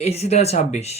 SSC 2026,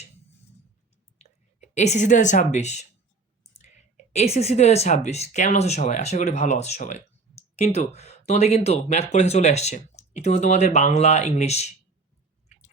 SSC 2026, SSC 2026। কেমন আছো সবাই? আশা করি ভালো আছো সবাই। কিন্তু তোমাদের কিন্তু ম্যাথ পরীক্ষা চলে আসছে। ইতিমধ্যে তোমাদের বাংলা, ইংলিশ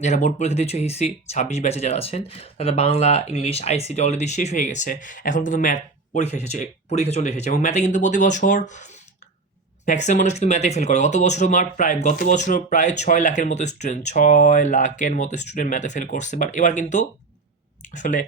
যারা বোর্ড পরীক্ষা দিচ্ছ এসএসসি 26 ব্যাচে যারা আছেন, তাদের বাংলা, ইংলিশ, আইসিটি অলরেডি শেষ হয়ে গেছে। এখন কিন্তু ম্যাথ পরীক্ষা চলে এসেছে এবং ম্যাথে কিন্তু প্রতি বছর ম্যাক্সিমাম মানুষ কিন্তু ম্যাথে ফেল করে। গত বছরও প্রায় 6 লাখের মতো স্টুডেন্ট, 6 লাখের মতো স্টুডেন্ট ম্যাথে ফেল করছে। বাট এবার কিন্তু আসলে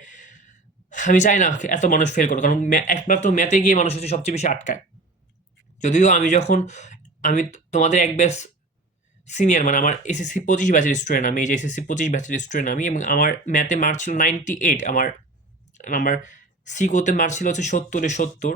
আমি চাই না এত মানুষ ফেল করুক, কারণ একমাত্র ম্যাথে গিয়ে মানুষ হচ্ছে সবচেয়ে বেশি আটকায়। যদিও আমি তোমাদের এক ব্যাচ সিনিয়র, মানে আমার এসএসসি 25 ব্যাচের স্টুডেন্ট, আমি এই যে এসএসসি 25 ব্যাচের স্টুডেন্ট আমি, এবং আমার ম্যাথে মার্ক ছিল 98। আমার সিকোতে মার্ক ছিল হচ্ছে 70-এ 70,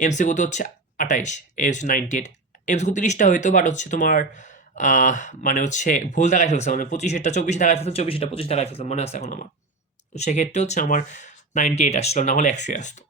এমসিকিউতে হচ্ছে 28, এই হচ্ছে 98। এমসিকিউ 30টা হইতো, বাট হচ্ছে তোমার মানে হচ্ছে ভুল দেখায় ফেলছে, মানে 25-এরটা 24 দেখায় ফেলছে, 24-এটা 25 দেখায় ফেলছে, মনে আছে এখন আমার। তো সেক্ষেত্রে হচ্ছে আমার 98 আসলো, না হলে 100 আসতো।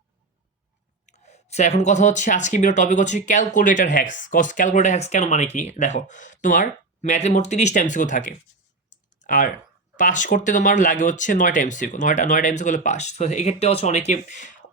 সো এখন কথা হচ্ছে, আজকে ভিডিও টপিক হচ্ছে ক্যালকুলেটর হ্যাক্স। ক্যালকুলেটর হ্যাক্স কেন, মানে কি? দেখো, তোমার ম্যাথে মোট 30টা এমসিকিউ থাকে, আর পাস করতে তোমার লাগে হচ্ছে 9টা এমসিকিউ। 9টা এমসিকিউ হলে পাস। তো এক্ষেত্রে হচ্ছে অনেকে,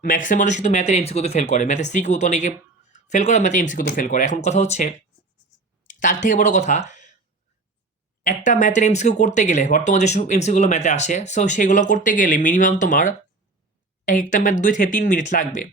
ম্যাক্সিমাম মানুষ কিন্তু ম্যাথের এমসিকিউতে ফেল করে, ম্যাথের সিকিউ তো অনেকে ফেল করে, ম্যাথে এমসিকিউতে ফেল করে। এখন কথা হচ্ছে, তার থেকে বড় কথা, একটা ম্যাথের এমসিকিউ করতে গেলে, বর্তমানে যেসব এমসিকিউগুলো ম্যাথে আসে, সো সেগুলো করতে গেলে মিনিমাম তোমার এক একটা ম্যাথ 2 থেকে 3 মিনিট লাগবে।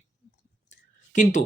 কিন্তু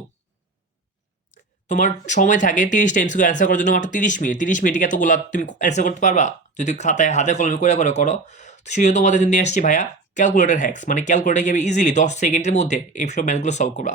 তোমার সময় থাকে 30টা এমসিকিউ অ্যান্সার করার জন্য মাত্র 30 মিনিট। 30 মিনিটে এতগুলো তুমি অ্যান্সার করতে পারবা যদি খাতায় হাতে কলমে করে করে করো? তো সেই জন্য তোমাদের জন্য নিয়ে আসছি ভাইয়া ক্যালকুলেটর হ্যাক্স। মানে ক্যালকুলেটর কিভাবে ইজিলি 10 সেকেন্ডের মধ্যে এইসব ম্যাথগুলো সলভ করবা।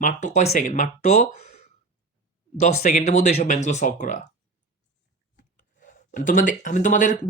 মাত্র কয় সেকেন্ড? মাত্র 10 সেকেন্ডের মধ্যে এইসব ম্যাথগুলো সলভ করা।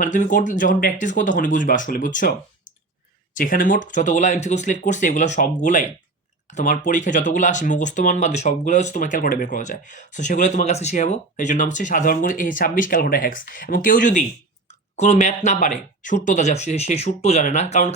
মানে তুমি যখন প্র্যাকটিস করো তখনই বুঝবা আসলে, বুঝছো? যেখানে মোট যতগুলা এমসিকিউ সিলেক্ট করছে, এগুলো সবগুলাই তোমার পরীক্ষায় যতগুলো আসে মুখস্থ মান বাদে সবগুলো হচ্ছে তোমার ক্যালকুলেটর বের করা যায়। সো সেগুলো তোমার কাছে শেখাবো। এই জন্য হচ্ছে সাধারণ গণিত এই 26 ক্যালকুলেটর হ্যাক্স। এবং কেউ যদি কোনো ম্যাথ না পারে, সে সূত্র জানে না, কারণ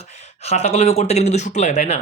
খাতা কলমে করতে গেলে কিন্তু সূত্র লাগে, তাই না?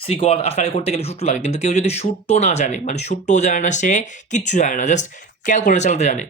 সিকোয়ার আকারে করতে গেলে সূত্র লাগে, কিন্তু কেউ যদি সূত্র না জানে, মানে সূত্রও জানে না, সে কিচ্ছু জানে না, জাস্ট ক্যালকুলেটর চালাতে জানে,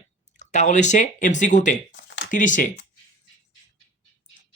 তাহলে সে এমসিকিউতে 30-এ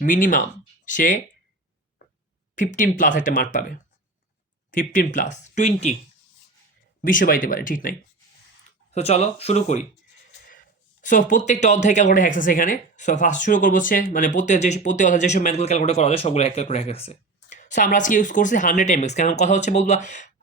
মিনিমাম সে 15+ একটা মার্ক পাবে। 15+20 20 পাইতে পারে, ঠিক নাই। তো চলো শুরু করি। সো প্রত্যেকটা অধ্যায় ক্যালকুলেটর হ্যাক্স আছে এখানে। সো ফার্স্ট শুরু করবো হচ্ছে, মানে প্রত্যেক অধ্যায় যেসব ম্যাথগুলো ক্যালকুলেট করা যায় সবগুলো ক্যালকুলেটর হ্যাক্স আছে। সো আমরা আজকে ইউজ করছি 100 mx। কারণ কথা হচ্ছে, বলবা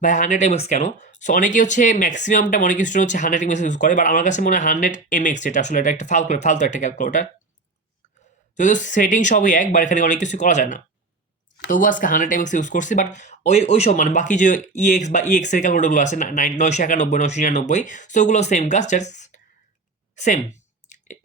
ভাই 100 mx কেন? সো অনেকে হচ্ছে ম্যাক্সিমামটা অনেক স্টুডেন্ট হচ্ছে 100 mx ইউজ করে, বাট আমার কাছে মনে হয় 100 mx যেটা আসলে এটা একটা ফালতু একটা ক্যালকুলেটর। যদিও সেটিং সবই একবার, এখানে অনেক কিছু করা যায় না, তবু আজকে 100 mx ইউজ করছি। বাট ওই সব মানে বাকি যে ইএক্স বা ইএক্স এর ক্যালকুলেটরগুলো আছে 991, 999, সো ওগুলো সেম কাজ, জাস্ট সেম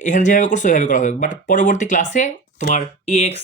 এখানে যেভাবে করছো ওইভাবে করা হবে। বাট পরবর্তী ক্লাসে তোমার ইএক্স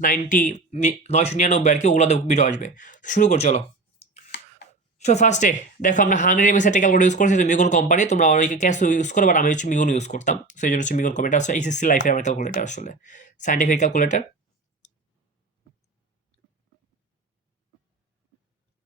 999 আর কি, ওগুলো ভিডিও আসবে। শুরু কর চলো। সো ফার্স্টে দেখো, আমরা 100 mx একটা ক্যালকুলেটর ইউজ করছি, মিগুন কোম্পানি। তোমরা অনেকে ক্যাসও ইউজ করো, বাট আমি হচ্ছে মিগুন ইউজ করতাম। সেই জন্য হচ্ছে মিগুন কোম্পানিটা হচ্ছে এসএসসি লাইফের আমার ক্যালকুলেটর, আসলে সাইন্টিফিক ক্যালকুলেটর।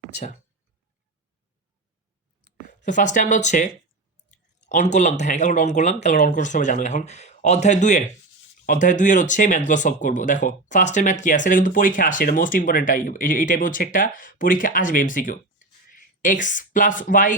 আচ্ছা, তো ফার্স্টে আমরা হচ্ছে অন করলাম, হ্যাঁ ক্যালকুলেটর অন করলাম। ক্যালকুলেটর অন করতে সবাই জানো। এখন অধ্যায় 2-এর হচ্ছে ম্যাথগুলো সলভ করবো। দেখো ফার্স্টের ম্যাথ কি আছে, এটা কিন্তু পরীক্ষা আসে, এটা মোস্ট ইম্পর্টেন্ট। এই টাইপের হচ্ছে একটা পরীক্ষা আসবে এমসিকিউ। এক্স প্লাস ওয়াই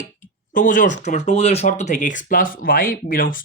ক্রোমোজোর শর্ত থেকে X plus Y belongs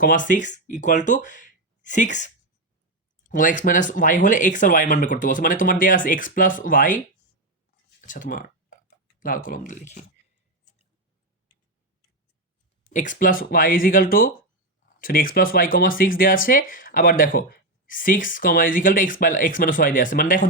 comma 6 equal to 6 ও এক্স মাইনাস ওয়াই হলে এক্স আর ওয়াই মান বের করতে বলছে। মানে তোমার দেওয়া আছে এক্স প্লাস ওয়াই, আচ্ছা তোমার লাল কলম দিয়ে লিখি, x plus Y is equal to, sorry x plus y comma 6 দেওয়া আছে। আবার দেখো 6 comma is equal to x minus y দেওয়া আছে। মানে দেখো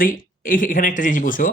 এখানে একটা জিনিস বুঝো,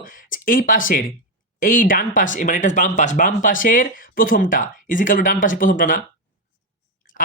এই পাশের, এই ডান পাশে, মানে এটা বাম পাশের প্রথমটা ইজ ইকাল টু ডান পাশে প্রথমটা না।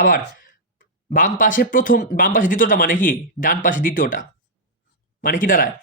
আবার বাম পাশে দ্বিতীয়টা মানে কি? ডান পাশে দ্বিতীয়টা। মানে কি দাঁড়ায়?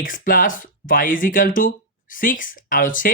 X plus Y is equal to 6 আর হচ্ছে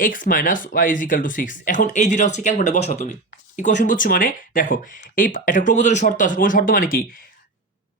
X minus Y is equal to 6। এখন এই দুটো হচ্ছে ক্যালকুলেটর বসাও তুমি। ইকুয়েশন বুঝছো? মানে দেখো, এই একটা ক্রমজোরের শর্ত আছে। কোন শর্ত? মানে কি,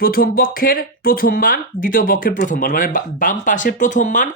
প্রথম পক্ষের প্রথম মান দ্বিতীয় পক্ষের প্রথম মান, মানে বাম পাশের প্রথম মান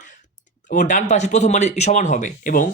ও ডান পাশের প্রথম মান সমান হবে, এবং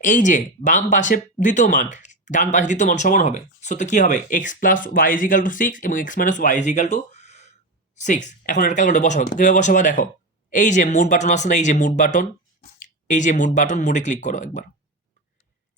এই যে বাম পাশের দ্বিতীয় মান ডান পাশের দ্বিতীয় মান সমান হবে। সো তো কি হবে? X plus Y is equal to 6 এবং X minus Y is equal to 6। এখন এটা ক্যালকুলেটর বসাবো, কিভাবে বসাবো দেখো, এই যে মুড বাটন আছে না, এই যে মুড বাটন, এই যে মুড বাটন, মুডে ক্লিক করো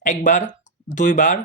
একবার 2 বার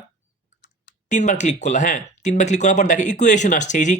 3 বার ক্লিক করলা। হ্যাঁ, 3 বার ক্লিক করার পর দেখো ইকুয়েশন আসছে, এই যে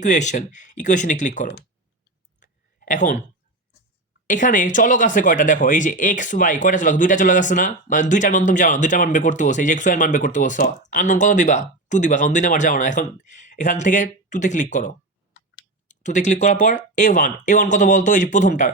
ইকুয়েশনে ক্লিক করো। এখন এখানে চলক আছে কয়টা দেখো, এই যে এক্স ওয়াই কয়টা চলক, 2টা চলক আছে না, মানে 2টার মান তুমি জানো, 2টার মান বের করতে বলছো, এই যে এক্স ওয়াই এর মান বের করতে বলছো, আননোন কত দিবা, 2 দিবা, কারণ 2 নাম্বার জানো না। এখন এখান থেকে 2তে ক্লিক করো, 2তে ক্লিক করার পর a1 কত বলতো, এই যে প্রথমটার,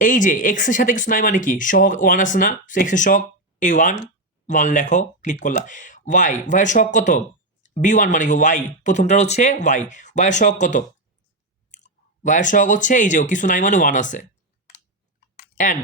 এই যে এক্স এর সাথে কিছু নাই মানে কি, সহগ 1 আছে না, এক্স এর সহগ a1 1 লেখো, ক্লিক করলা। ওয়াই এর সহগ কত, b1 মানে কি ওয়াই, প্রথমটার হচ্ছে ওয়াই এর সহগ কত, ওয়াই এর সহগ হচ্ছে এই যে কিছু নাই মানে 1 আছে। এন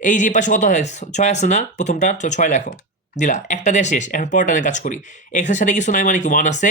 এই যে পাশে কত হয়, 6 আছে না, প্রথমটা 6 লেখো, দিলা, একটা দিয়ে শেষ। এখন পরটা নিয়ে কাজ করি, এক্স এর সাথে কিছু নাই মানে কি 1 আছে।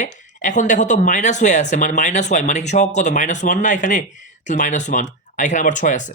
এখন দেখো তো মাইনাস ওয়াই আছে, মানে মাইনাস ওয়াই মানে কি সহগ কত, -1 না এখানে, তাহলে -1, আর এখানে আবার 6 আছে।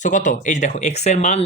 সো কত, এই যে দেখো এক্স এর মান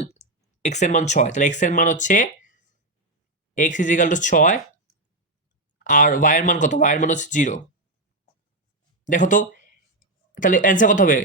6, তাহলে এক্স এর মান হচ্ছে x = 6, আর y এর মান কত, y এর মান হচ্ছে 0। দেখো তো তাহলে অ্যান্সার কত হবে,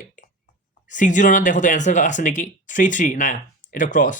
60 না, দেখো তো অ্যান্সার আছে নাকি, 33 না, এটা ক্রস,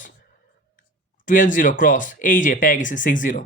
12 ক্রস, এই যে পেয়ে গেছি 60,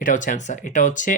এটা হচ্ছে অ্যান্সার, এটা হচ্ছে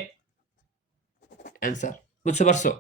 অ্যান্সার, বুঝতে পারছো?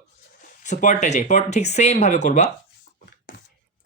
সো পরটা যাই, পরটা ঠিক সেম ভাবে করবা,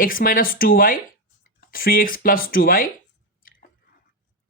x - 2y 3x + 2y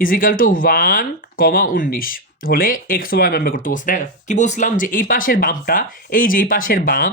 = 1,19 হলে এক্স ওয়াই মান বের করতে বলছে। দেখ কি বলছিলাম, যে এই পাশের বামটা, এই যে এই পাশের বাম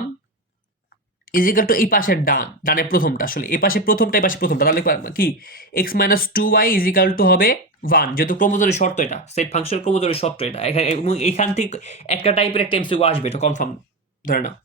= এই পাশের ডানের প্রথমটা, আসলে এই পাশে প্রথমটা, এই পাশে প্রথমটা, তাহলে কি x - 2y = হবে 1, যেহেতু ক্রোমোজোমের শর্ত, এটা সেট ফাংশনের ক্রোমোজোমের শর্ত এটা, এবং এখান থেকে একটা টাইপের একটা এমসিকিউ আসবে, এটা কনফার্ম ধরে নাও।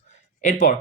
এরপর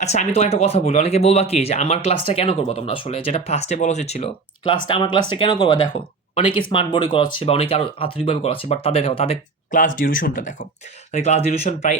আচ্ছা, আমি তোমার একটা কথা বলি, অনেকে বলবা কি যে আমার ক্লাসটা কেন করবো তোমরা, আসলে যেটা ফার্স্টে বলা উচিত ছিল, আমার ক্লাসটা কেন করবা, দেখো অনেকে স্মার্ট বোর্ডে করাচ্ছে বা অনেকে আরো আধুনিকভাবে করাচ্ছে, বাট তাদের ক্লাস ডিউরেশনটা দেখো, তাদের ক্লাস ডিউরেশন প্রায়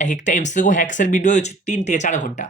এক একটা এমসিকিউ হ্যাক্সের ভিডিও হচ্ছে 3 থেকে 4 ঘন্টা।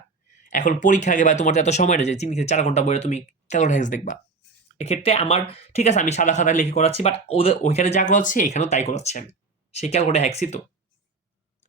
এখন পরীক্ষা আগে বা তোমার এত সময় না যে 3 থেকে 4 ঘন্টা বইয়ে তুমি কেন হ্যাক্স দেখবা। এক্ষেত্রে আমার ঠিক আছে, আমি সাদা খাতায় লিখে করাচ্ছি, বাট ওদের ওইখানে যা করাচ্ছি এখানেও তাই করাচ্ছি আমি, সে কেন করে হ্যাক্সই তো।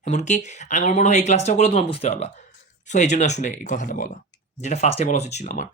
এমনকি আমার মনে হয় এই ক্লাসটা করে তোমরা বুঝতে পারবা। সো এই জন্য আসলে এই কথাটা বলা, যেটা ফার্স্টে বলা উচিত ছিল আমার।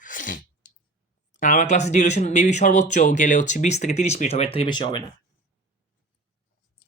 আর আমার ক্লাসের ডিউরেশন মেবি সর্বোচ্চ গেলে হচ্ছে 20 থেকে 30 মিনিট হবে, এর থেকে বেশি হবে না।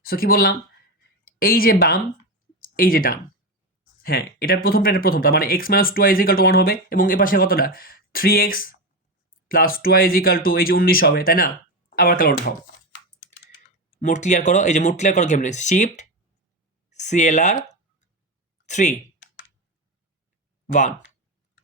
সো কি বললাম, এই যে বাম, এই যে ডান, হ্যাঁ এটার প্রথমটা, এটা প্রথমটা, মানে x - 2y = 1 হবে, এবং এ পাশে কতটা 3x + 2y = এই যে 19 হবে, তাই না? আবার কালো উঠাও, মোড ক্লিয়ার করো, এই যে মোড ক্লিয়ার করো কেমনে, শিফট CLR 3 1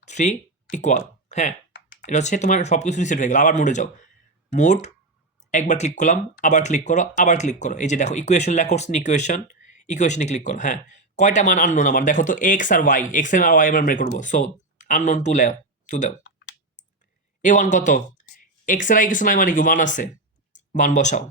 3 ইকুয়াল, হ্যাঁ এটা হচ্ছে তোমার সবকিছু রিসেট হয়ে গেল। আবার মোডে যাও, মোড একবার ক্লিক করলাম, আবার ক্লিক করো, আবার ক্লিক করো, এই যে দেখো ইকুয়েশন লেখা করছেন, ইকুয়েশনে ক্লিক করো। হ্যাঁ, কয়টা মান আননোন আমার, দেখো তো এক্স আর ওয়াই, এক্স এর আর ওয়াই মান বের করবো। সো আননোন 2 লেও 2 দাও, a1 কত, এক্স এর আই কিছু নাই মানে কি 1 আছে, 1 বসাও,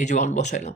এই যে 1 বসাইলাম।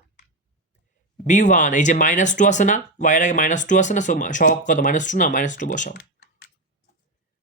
b1 এই যে -2 আছে না, y এর আগে -2 আছে না, সো সহগ কত, -2 না, -2 বসাও।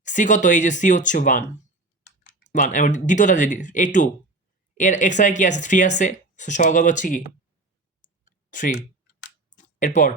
c কত, এই যে c হচ্ছে 1 এবং দ্বিতীয়টা যে a2, এর এক্স আই কি আছে, 3 আছে, সো সহগ হবে হচ্ছে কি 3। এরপর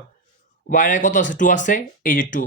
y এর কত আছে, 2 আছে, এই যে 2,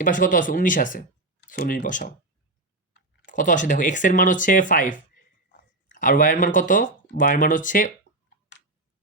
এর পাশে কত আছে, 19 আছে, সো 19 বসাও। কত আসে দেখো, x এর মান হচ্ছে 5, আর y এর মান কত, y এর মান হচ্ছে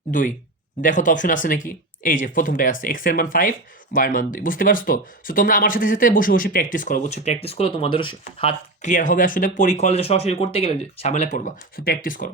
2। দেখো তো অপশন আছে নাকি, এই যে প্রথমটাই আছে, x এর মান 5, y এর মান 2, বুঝতে পারছো তো? সো তোমরা আমার সাথে সাথে বসে বসে প্র্যাকটিস করো, বুঝছো? প্র্যাকটিস করো, তোমাদের হাত ক্লিয়ার হবে, আসলে পরীক্ষা হলে সরাসরি করতে গেলে ঝামেলায় পড়বা। সো প্র্যাকটিস করো।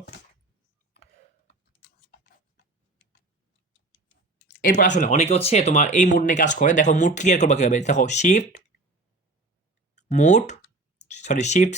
এরপর আসলে অনেকে হচ্ছে তোমার এই মুড নিয়ে কাজ করে, দেখো মুড ক্লিয়ার করবা কিভাবে, দেখো শিফট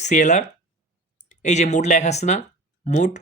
CLR, এই যে মুড লেখা আছে না, মুড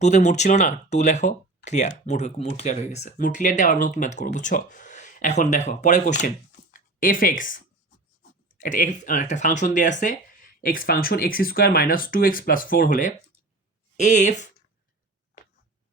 2 তে মুড ছিল না, 2 লেখো, ক্লিয়ার, মুড ক্লিয়ার হয়ে গেছে। মুড ক্লিয়ার দিয়ে আবার নতুন ম্যাথ করো, বুঝছো? এখন দেখো পরের কোশ্চেন, fx একটা ফাংশন দিয়ে আছে, x ফাংশন x² - 2x + 4 হলে f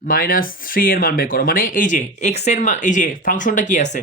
-3 এর মান বের করো। মানে এই যে x এর মান, এই যে ফাংশনটা কি আছে,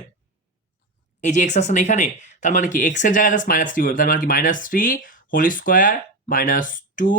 এই যে x আছে না এখানে, তার মানে কি x এর জায়গায় জাস্ট -3 হবে, তার মানে কি -3 হোল স্কয়ার -2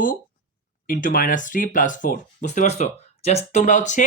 × -3 + 4, বুঝতে পারছো? জাস্ট তোমরা হচ্ছে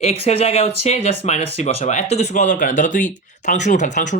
এক্স এর জায়গায় হচ্ছে জাস্ট -3 বসাবা, এত কিছু করা দরকার না। ধরো তুই ফাংশন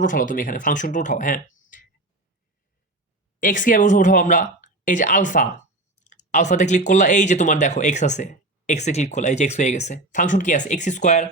উঠালো তুমি এখানে, ফাংশনটা উঠাও, হ্যাঁ। এক্স কিভাবে উঠাবো আমরা? এই যে আলফাতে ক্লিক করলা, এই যে তোমার দেখো এক্স আছে, এক্সে ক্লিক করলা, এই যে এক্স হয়ে গেছে। ফাংশন কি আছে? X square.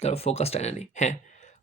তারপর ফোকাসটা এনে নিই, হ্যাঁ।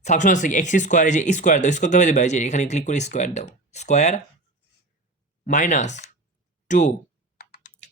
ফাংশন আছে কি? এক্স স্কোয়ার, এই যে স্কোয়ার দাও, স্কোয়ার দেবে দেবে, এই যে এখানে ক্লিক করে স্কোয়ার দাও, স্কোয়ার -2,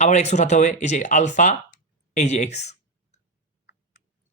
আবার এক্স উঠাতে হবে, এই যে আলফা, এই যে এক্স,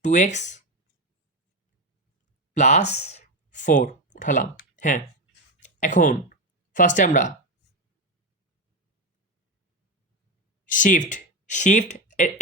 2x প্লাস 4 উঠালাম, হ্যাঁ। এখন ফার্স্টে আমরা শিফট শিফট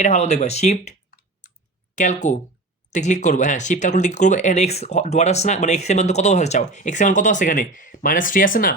এটা ভালো দেখবা, শিফট ক্যালকু তে ক্লিক করবো, হ্যাঁ। শিফট ক্যালকুলেট ক্লিক করবো, এন্ড এক্স ডট আছে না, মানে এক্স এর মান তো কত বসাতে চাও? এক্স এর মান কত আছে এখানে? -3 আছে না,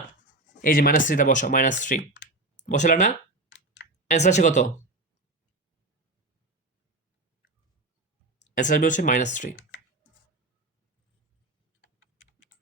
এই যে -3টা বসাও, -3 বসালে না, অ্যান্সার আছে কত? অ্যান্সার আসবে হচ্ছে -3।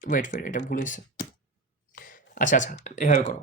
ওয়েট এটা ভুল হয়েছে। আচ্ছা আচ্ছা, এভাবে করো।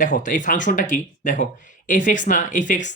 দেখো তো এই ফাংশনটা কি, দেখো এফ এক্স না, F x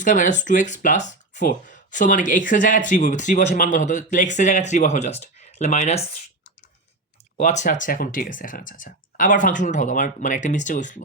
square -2x plus 4, so মানে কি এক্স এর জায়গায় 3 বলবে, 3 বসে মান বসাতো, তাহলে এক্স এর জায়গায় 3 বসাও জাস্ট, তাহলে মাইনাস। ও আচ্ছা আচ্ছা, এখন ঠিক আছে, এখন আচ্ছা আচ্ছা, আবার ফাংশন উঠাও তো, আমার মানে একটা মিস্টেক হয়েছিল।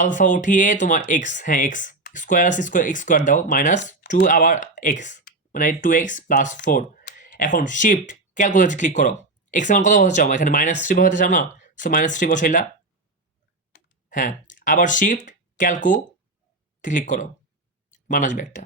আলফা উঠিয়ে তোমার এক্স, হ্যাঁ এক্স স্কোয়ার আছে, এক্স স্কোয়ার দাও, -2 আবার এক্স, মানে 2x প্লাস 4। এখন শিফট ক্যালকুলেট ক্লিক করো, এক্স এর মান কত বসাতে চাও? এখানে -3 বসাতে চাও না, সো -3 বসাইলা, হ্যাঁ। আবার শিফট ক্যালকু ক্লিক করো, মান আসবে একটা,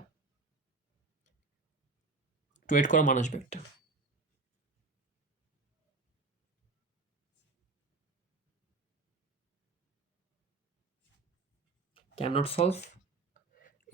ওয়েট করো, মান আসবে একটা। ক্যান নট সলভ,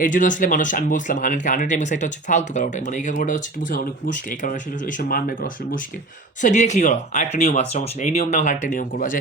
এর জন্য আসলে মানুষ, আমি বলছিলাম 100 এমএস একটা হচ্ছে ফালতু করা, ওটাই মানে এই ক্যালকুলেটর হচ্ছে বুঝে অনেক মুশকিল, এই কারণে আসলে এইসব মান বের করা আসলে মুশকিল। সো ডিরেক্টলি করো, আরেকটা নিয়ম আছে, সমস্যা নেই, এই নিয়ম না হলে আরেকটা নিয়ম করবা, যে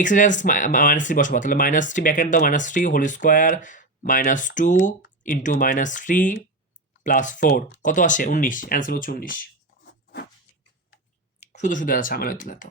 এক্স এর -3 বসাবা, তাহলে -3 ব্যাকেট দাও, -3 হোল স্কোয়ার -2 ইন্টু -3 প্লাস 4 কত আসে? 19, অ্যান্সার হচ্ছে 19। শুধু শুধু আছে আমার হইতে তো।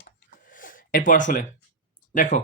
এরপর আসলে দেখো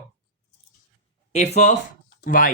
F of Y,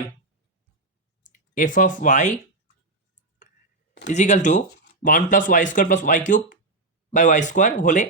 F of Y is equal to 1 plus Y square plus Y cube by Y square হলে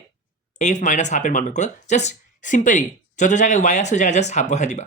এফ মাইনাস হাফের মান বের করো। জাস্ট সিম্পলি যত জায়গায় ওয়াই আছে ওই জায়গায় জাস্ট হাফ বসা দিবা,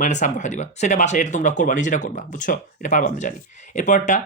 মাইনাস হাফ বসা দিবা, সেটা বাসায়, এটা তোমরা করবা, নিজেরা করবা, বুঝছো? এটা পারবা, আমি জানি। এরপরটা,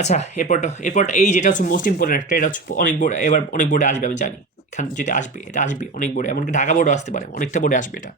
আচ্ছা এরপরটা এই যেটা হচ্ছে মোস্ট ইম্পর্টেন্ট একটা, এটা হচ্ছে অনেক বোর্ড, এবার অনেক বোর্ডে আসবে আমি জানি, এখান যেটা আসবে, এটা আসবে অনেক বোর্ডে, এমনকি ঢাকা বোর্ডে আসতে পারে, অনেকটা বোর্ডে আসবে, এটা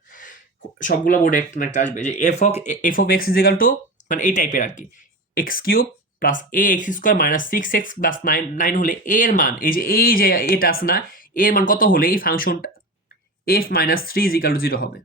সবগুলো বোর্ডে একটা না একটা আসবে, যে F of x is equal two, মানে এই টাইপের আর কি, এক্স কিউব প্লাস এ এক্স স্কোয়ার -6x প্লাস 9 হলে এ এর মান, এই যে এটা আছে না, এর মান কত হলে এই ফাংশনটা f -3 ইজ ইকাল টু 0 হবে,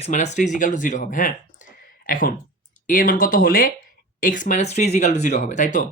x -3 ইজ ইকাল টু 0 হবে, হ্যাঁ। এখন a এর মান কত হলে x -3 ইজ ইকাল টু 0 হবে, তাই তো?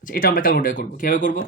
আচ্ছা, এটা আমরা ক্যালকুলেট করবো, কিভাবে করবো?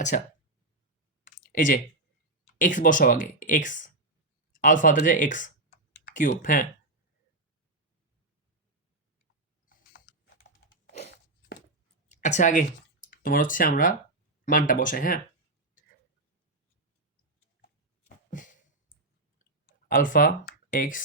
আচ্ছা, এই যে x বসাও আগে, x আলফাতে যে x কিউব, হ্যাঁ। আচ্ছা, আগে তোমার হচ্ছে আমরা মানটা বসাই, হ্যাঁ। আলফা এক্স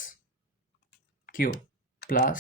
কিউব প্লাস,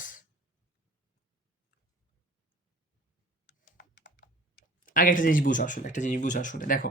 আগে একটা জিনিস বুঝো, আসলে একটা জিনিস বুঝো, আসলে দেখো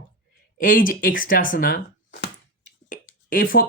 এই যে এক্সটা আছে না, এফ অফ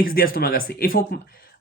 এক্স দিয়ে আছে তোমার কাছে, এফ অফ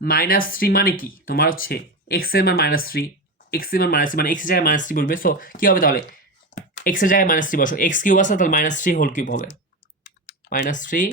-3 মানে কি? তোমার হচ্ছে এক্স এর মান -3, এক্স এর মান -3 মানে এক্স এর জায়গায় -3 বলবে, সো কি হবে তাহলে? এক্স এর জায়গায় -3 বসো, এক্স কিউব আছে তাহলে -3 হোল কিউব হবে, -3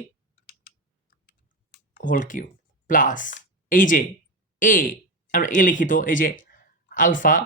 হোল কিউব প্লাস, এই যে এ, আমরা এ লিখিত, এই যে আলফা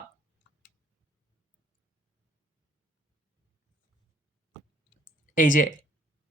এই যে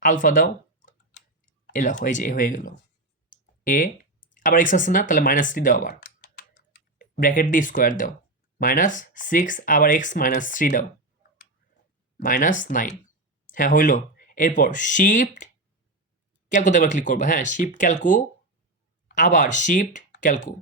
আলফা দাও, এ লেখো, এই যে এ হয়ে গেল এ, আবার এক্স আছে না, তাহলে -3 দাও, আবার ব্র্যাকেট দিয়ে স্কোয়ার দাও, -6 আবার এক্স -3 দাও, -9, হ্যাঁ হইলো। এরপর শিফট ক্যালকুতে আবার ক্লিক করবো, হ্যাঁ শিফট ক্যালকু, আবার শিফট ক্যালকু,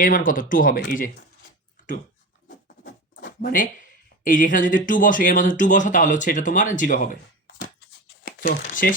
এর মান কত? 2 হবে, এই যে 2, মানে এই যে এখানে যদি 2 বসো, এর মান 2 বসো, তাহলে হচ্ছে এটা তোমার 0 হবে। তো শেষ।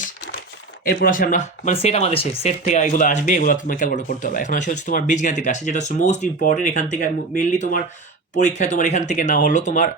এরপর আসে আমরা মানে সেট আমাদের শেষ, সেট থেকে এগুলো আসবে, এগুলো তোমার ক্যালকুলেট করতে হবে। এখন আসে হচ্ছে তোমার বীজগাণিতিক আসে, যেটা হচ্ছে মোস্ট ইম্পর্টেন্ট। এখান থেকে মেনলি তোমার পরীক্ষায় তোমার এখান থেকে না হলো তোমার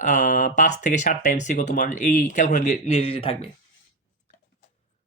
5 থেকে 7 MCকিউ তোমার এই ক্যালকুলেট রিলেটেড থাকবে।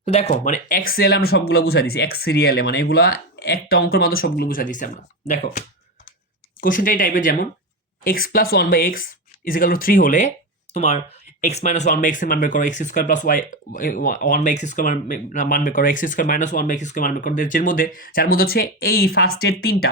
তো দেখো মানে এক্স রিয়ালে আমরা সবগুলো বুঝাই দিছি, এক্স সিরিয়ালে মানে এগুলা একটা অঙ্কের মধ্যে সবগুলো বুঝাই দিছি আমরা। দেখো কোশ্চেনটা এই টাইপের, যেমন X plus one by X is equal to 3 হলে তোমার X minus one by X এর মান বের করো, X square plus Y one by X square মান বের করো, X square minus one by X square মান বের করো। যার মধ্যে হচ্ছে এই ফার্স্টের 3টা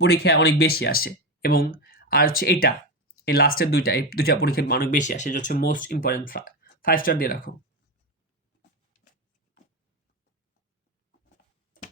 পরীক্ষায় অনেক বেশি আসে, এবং আর হচ্ছে এটা এই লাস্টের 2টা, এই 2টা পরীক্ষায় অনেক বেশি আসে, যেটা হচ্ছে মোস্ট ইম্পর্টেন্ট। 5 স্টার দিয়ে রাখো।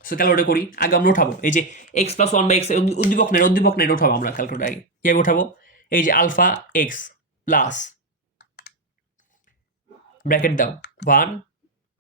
সো ক্যালকুলেট করি, আগে আমরা উঠাবো এই যে X plus one by X, উদ্দীপক নেই উঠাবো আমরা ক্যালকুলেট আগে। কিভাবে উঠাবো? এই যে আলফা এক্স প্লাস ব্র্যাকেট দাও 1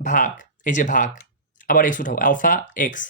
ভাগ, এই যে ভাগ, আবার এক্স উঠাবো, আলফা এক্স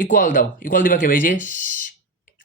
ইকুয়াল দাও, ইকুয়াল দিবা কেবে, এই যে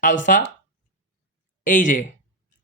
আলফা, এই যে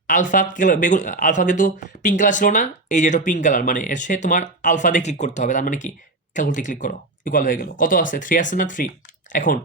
আলফা বেগুন, আলফা কিন্তু পিঙ্ক কালার ছিল না, এই যে এটা পিঙ্ক কালার, মানে এসে তোমার আলফা দিয়ে ক্লিক করতে হবে। তার মানে কি ক্যালকুলেটে ক্লিক করো, ইকুয়াল হয়ে গেল। কত আছে? 3 আছে না? 3। এখন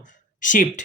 শিফট,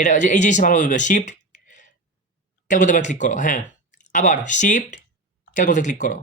এটা এই জিনিসটা ভালো বুঝবে, শিফট ক্যালকুলেটে আবার ক্লিক করো, হ্যাঁ, আবার শিফট ক্যালকুলেটে ক্লিক করো।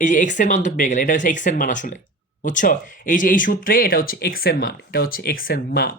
এই যে এক্স এর মান তো পেয়ে গেলে, এটা হচ্ছে এক্স এর মান আসলে, বুঝছো? এই যে এই সূত্রে এটা হচ্ছে এক্স এর মান, এটা হচ্ছে এক্স এর মান।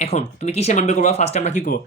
এখন তুমি কিসের মান বের করবা? ফার্স্টে আমরা কি করবো?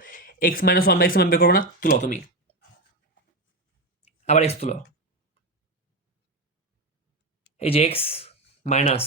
X minus one by X এর মান বের করবো না? তুলো তুমি, আবার এক্স তুলো, এই যে এক্স মাইনাস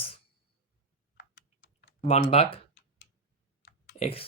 1 ভাগ এক্স,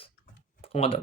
কমা দাও,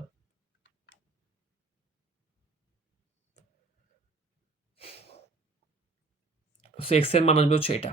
সো এক্স এর মান আসবে হচ্ছে এটা,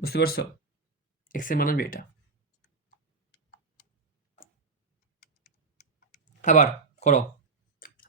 বুঝতে পারছো? এক্স এর মান আসবে এটা। আবার করো,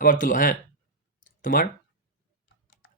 আবার তুলো, হ্যাঁ, তোমার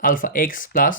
আলফা এক্স প্লাস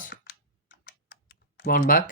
1 ভাগ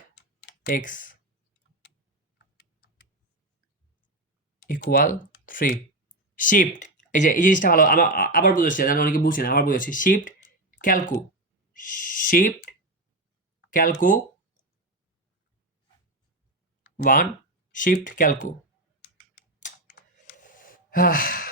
এক্স ইকুয়াল 3। শিফট, এই যে এই জিনিসটা ভালো, আমার আবার বুঝেছি, জানি অনেকে বুঝছি না, আবার বুঝেছি। Shift calc, shift calc 1, shift calc.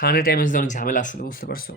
100 times অনেক ঝামেলা আসলে, বুঝতে পারছো?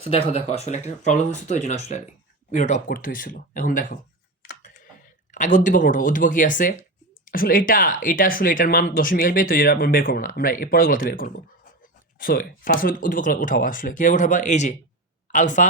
তো দেখো আসলে একটা প্রবলেম হচ্ছে, তো এই জন্য আসলে ভিডিওটা অফ করতে হয়েছিল। এখন দেখো আগে উদ্দীপক ওঠো, উদ্দীপক কি আছে আসলে, এটা আসলে এটার মান দশমিক আসবে, তো এটা আমরা বের করবো না, আমরা এই পরেরগুলোতে বের করবো। সো ফার্স্ট উদ্দীপক উঠাও, আসলে কীভাবে উঠাবা? এই যে আলফা,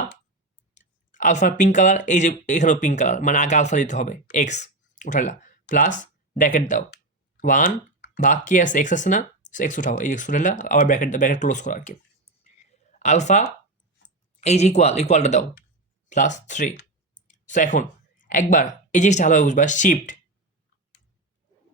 আলফা পিঙ্ক কালার, এই যে এখানেও পিঙ্ক কালার, মানে আগে আলফা দিতে হবে, এক্স উঠাইলা, প্লাস ব্র্যাকেট দাও 1 ভাগ কি আছে? এক্স আছে না? এক্স উঠাও, এই এক্স উঠাইলা, আবার ব্র্যাকেট দাও, ব্র্যাকেট ক্লোজ করো আর কি। আলফা এই যে ইকুয়ালটা দাও প্লাস 3। সো এখন একবার এই জিনিসটা ভালোভাবে বুঝবা, শিফট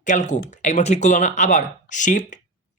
ক্যালকু, একবার ক্লিক করলো না, আবার শিফট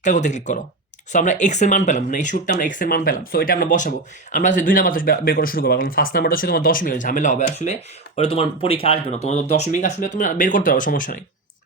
ক্যালকুতে ক্লিক করো। সো আমরা এক্স এর মান পেলাম, না এই সূত্রটা আমরা এক্স এর মান পেলাম। সো এটা আমরা বসাবো, আমরা হচ্ছে 2 নাম্বার বের করা শুরু করবো, কারণ ফার্স্ট নাম্বারটা হচ্ছে তোমার দশমিক, ঝামেলা হবে আসলে, ওটা তোমার পরীক্ষা আসবে না, তোমার দশমিক আসলে তোমরা বের করতে পারো, সমস্যা নেই।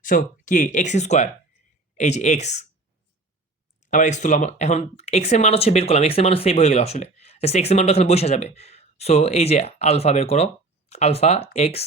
সো কি এক্স স্কোয়ার, এই যে এক্স, আবার এক্স তুলো, এখন এক্স এর মান হচ্ছে বের করলাম, এক্স এর মান সেভ হয়ে গেল আসলে, এক্স এর মানটা এখানে বসে যাবে। সো এই যে আলফা বের করো, আলফা এক্স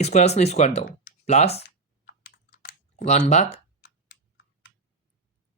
স্কোয়ার আছে না, স্কোয়ার দাও, প্লাস 1 ভাগ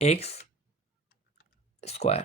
এক্স স্কোয়ার,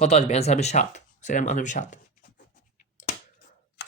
কত আসবে? অ্যান্সার হবে 7, সেটা আসবে 7।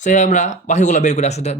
সো আমরা বাকিগুলো বের করি, আসলে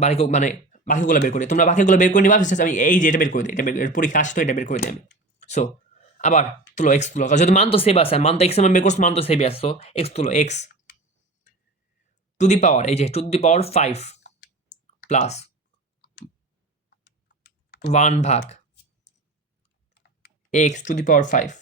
বাকিগুলো বের করি, তোমরা বাকিগুলো বের করে নিবা, আমি এই যে এটা বের করে দিই, এটা পরীক্ষা আসতো, এটা বের করে দিই আমি। সো আবার তুলো, এক্স তুলো, যদি মান তো সেভ আছে, মান তো এক্স এর মান বের করছো, মান তো সেভই আছে, সো এক্স তুলো, এক্স টু দি পাওয়ার, এই যে টু দি পাওয়ার 5 প্লাস 1 ভাগ x to the power 5,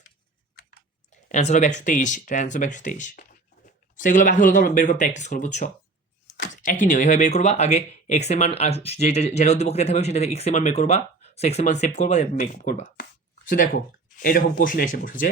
answer হবে 123, এটা অ্যান্সার হবে 123। সেগুলো বাকিগুলো তো আমরা বের করে প্র্যাকটিস করবো, বুঝছো? একই নিয়ম, এভাবে বের করবা, আগে এক্স এর মান যেটা উদ্দীপক দিতে হবে সেটা এক্স এর মান বের করবা, সো এক্স এর মান সেভ করবা, মেক করবা। সো দেখো এরকম কোশ্চেন এসে বসে যে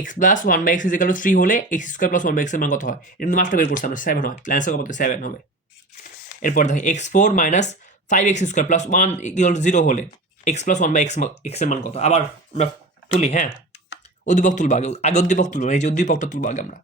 X plus 1 by X equal to 3 হলে X square plus 1 by X এর মান কত হয়? এটা কিন্তু মাস্টার বের করছে আমরা, 7 হয়, অ্যান্সার কত? 7 হবে। এরপর দেখো x4 minus 5x square plus 1 equal 0 হলে x প্লাস 1 বাই এক্স এর মান কত? আবার আমরা তুলি, হ্যাঁ, উদ্দীপক তুলবো, আগে উদ্দীপক তুলবো, এই যে উদ্দীপকটা তুলবো আগে আমরা।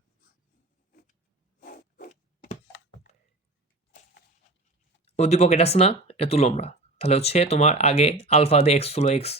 উদ্দীপক এটা আছে না, এটা তুলো আমরা। তাহলে হচ্ছে তোমার আগে আলফা দিয়ে এক্স তুলো, x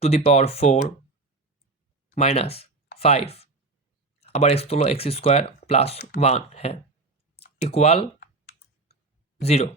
to the power 4 minus 5, আবার এক্স তুলো এক্স স্কোয়ার প্লাস 1, হ্যাঁ, ইকুয়াল 0।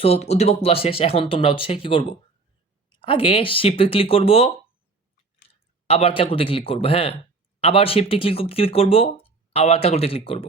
সো উদ্দীপক তোলা শেষ। এখন তোমরা হচ্ছে কি করবো, আগে শিফটে ক্লিক করবো, আবার ক্যালকুলেটে ক্লিক করবো, হ্যাঁ, আবার শিফটে ক্লিক করবো, আবার ক্যালকুলেটে ক্লিক করবো।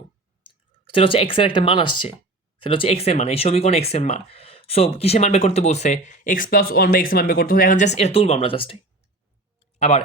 সেটা হচ্ছে এক্স এর একটা মান আসছে, সেটা হচ্ছে এক্স এর মান, এই সমীকরণ এক্স এর মান। সো কিসে মান বের করতে বলছে, এক্স প্লাস 1 বাই এক্স মান বের করতে হবে। এখন জাস্ট এটা তুলবো আমরা জাস্ট, আবার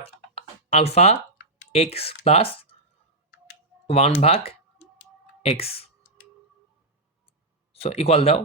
আলফা এক্স প্লাস 1 ভাগ এক্স, সো ইকুয়াল দাও।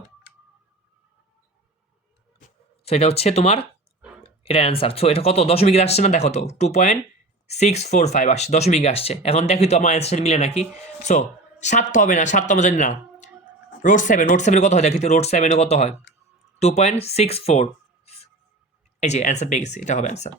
সো এটা হচ্ছে তোমার, এটা অ্যান্সার। সো এটা কত দশমিকে আসছে না, দেখো তো 2.645 আসছে, দশমিকে আসছে। এখন দেখি তো আমার অ্যান্সার মিলে নাকি। সো 7 তো হবে না, 7 তো আমরা জানি না। রোড 7, রোড 7 কত হয় দেখি তো, রোড 7 কত হয়, 2.64। এই যে অ্যান্সার পেয়ে গেছি, এটা হবে অ্যান্সার।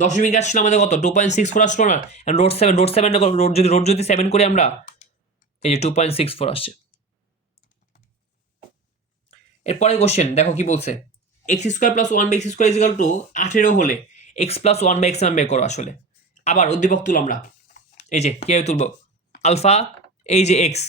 দশমিক আসছিল আমাদের কত, 2.64 আসলো না। রোড 7, রোড 7 রোড যদি 7 করি আমরা, এই যে 2.64 আসছে। এরপরে কোশ্চেন দেখো কি বলছে, X square plus 1 by X square is equal to 18 হলে এক্স প্লাস 1 বাই এক্স মান বের করো। আসলে আবার উদ্দীপক তুলো আমরা, এই যে কিভাবে তুলবো, আলফা এই যে এক্স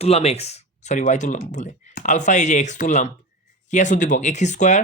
তুললাম, এক্স সরি ওয়াই তুললাম ভুলে, আলফা এই যে এক্স তুললাম, কি আছে উদ্দীপক এক্স স্কোয়ার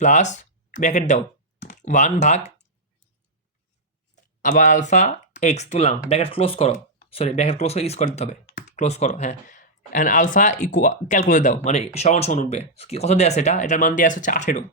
প্লাস ব্র্যাকেট দাও 1 ভাগ, আবার আলফা এক্স তুললাম, ব্র্যাকেট ক্লোজ করো, সরি ব্র্যাকেট ক্লোজ করে স্কোয়ার দিতে হবে, ক্লোজ করো, হ্যাঁ, অ্যান্ড আলফা ক্যালকুলেট দাও, মানে সমান সমান উঠবে। কত দেওয়া আছে, এটার মান দেওয়া আছে হচ্ছে 18,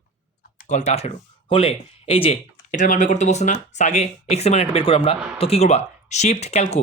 কলটা 18 হলে এই যে এটার মান বের করতে বলছে না, আগে এক্স এর মান একটা বের করো আমরা। তো কি করবা, শিফট ক্যালকু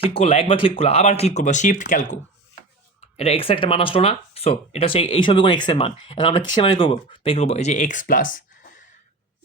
ক্লিক করলা, একবার ক্লিক করলা, আবার ক্লিক করবা, শিফট ক্যালকু, এটা এক্স এর একটা মান আসলো না। সো এটা হচ্ছে এই সমীকরণ এক্স এর মান। এখন আমরা কিসের মান বের করবো, এই যে এক্স প্লাস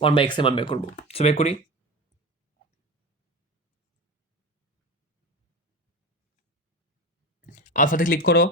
1 বাই এক্স এর মান বের করবো। সো বের করি, আলফাতে ক্লিক করো,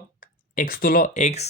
এক্স তুলো, এক্স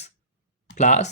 প্লাস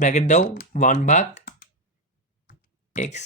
ব্র্যাকেট দাও 1 ভাগ এক্স,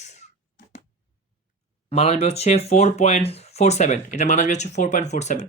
মান আসবে হচ্ছে 4.47, এটা মান আসবে হচ্ছে 4.47।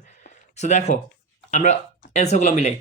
সো দেখো আমরা অ্যান্সারগুলো মিলাই,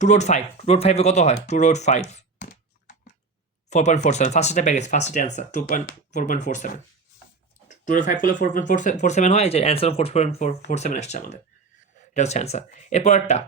2.5, 2.5 কত হয়, 2.5 4.47, ফার্স্টটা পেয়ে গেছে, ফার্স্ট অ্যান্সার 4.47, 2.5 করলে 4.47 হয়, যে অ্যান্সার 4.47 আসছে আমাদের, এটা হচ্ছে অ্যান্সার। এরপরটা,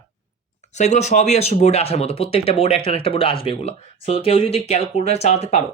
সো এগুলো সবই আসছে বোর্ডে আসার মতো, প্রত্যেকটা বোর্ডে একটা না একটা বোর্ডে আসবে এগুলো। সো কেউ যদি ক্যালকুলেটার চালাতে পারো,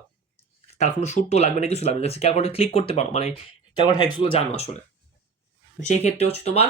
তার কোনো সূত্র লাগবে না, কিছু লাগবে না, ক্যালকুলেটার ক্লিক করতে পারো, মানে ক্যালকুলেটার হ্যাকসগুলো জানো আসলে, সেই ক্ষেত্রে হচ্ছে তোমার,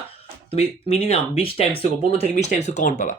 তুমি মিনিমাম 20 টাইমস 15 থেকে 20 টাইমস কমন পাবা।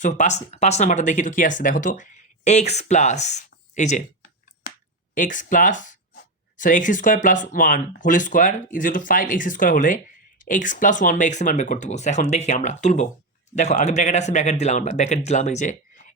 সো 5 নাম্বারটা দেখি তো কি আছে, দেখো তো এক্স প্লাস, এই যে X plus sorry X square plus 1 whole square is to 5 X square হলে এক্স প্লাস 1 বাই এক্স এর মান বের করতে বলছে। এখন দেখি আমরা তুলবো, দেখো আগে ব্র্যাকেট আছে, ব্র্যাকেট দিলাম আমরা, ব্র্যাকেট দিলাম, এই যে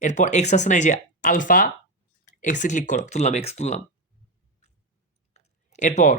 এরপর এক্স আছে না, এই যে আলফা এক্স এ ক্লিক করো, তুললাম এক্স তুললাম, এরপর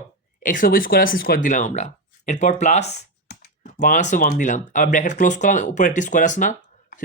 এক্স ওভার স্কোয়ার আছে, স্কোয়ার দিলাম আমরা, এরপর প্লাস 1 আছে 1 দিলাম, আবার ব্র্যাকেট ক্লোজ করলাম, উপরে একটি স্কোয়ার আছে না,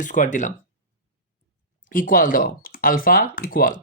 স্কোয়ার দিলাম, ইকুয়াল দাও, আলফা ইকুয়াল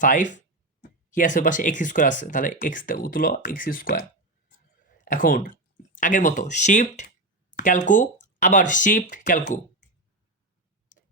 5, কি আছে পাশে এক্স স্কোয়ার আছে, তাহলে এক্স তুলো এক্স স্কোয়ার। এখন আগের মতো শিফট ক্যালকু, আবার শিফট ক্যালকু,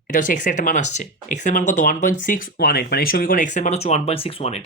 এটা হচ্ছে এক্স এর একটা মান আসছে, এক্স এর মান কত 1.618, মানে এই সমীকরণ এক্স এর মান হচ্ছে 1.618।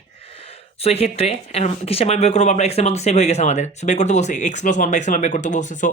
সো এই ক্ষেত্রে এখন কিসের মান বের করবো আমরা, এক্স এর মান তো সেভ হয়ে গেছে আমাদের, সো বের করতে বলছে এক্স প্লাস 1 বাই এক্স এর মান বের করতে বলছে। সো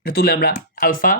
এটা তুলে আমরা আলফা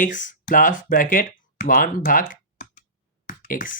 এক্স প্লাস ব্র্যাকেট 1 ভাগ এক্স,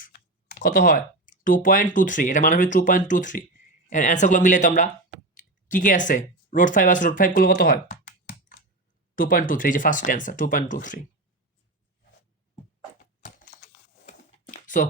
কত হয় 2.23, এটা মানে হবে 2.23। এর অ্যান্সারগুলো মিলে তো আমরা কি কি আছে, রোড 5 আছে, রোড 5 গুলো কত হয় 2.23, যে ফার্স্ট অ্যান্সার 2.23। সো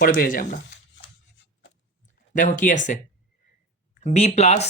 পরে পেয়ে যাই আমরা, দেখো কি আছে, B plus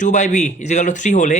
2 by B is equal to 3 হলে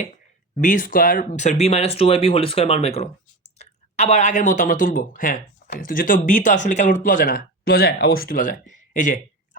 B square sorry B minus 2 by B whole square মান বের করো। আবার আগের মতো আমরা তুলবো, হ্যাঁ, তো যেহেতু বি তো আসলে ক্যালকুলেট তোলা যায় না, তোলা যায় অবশ্যই তোলা যায়। এই যে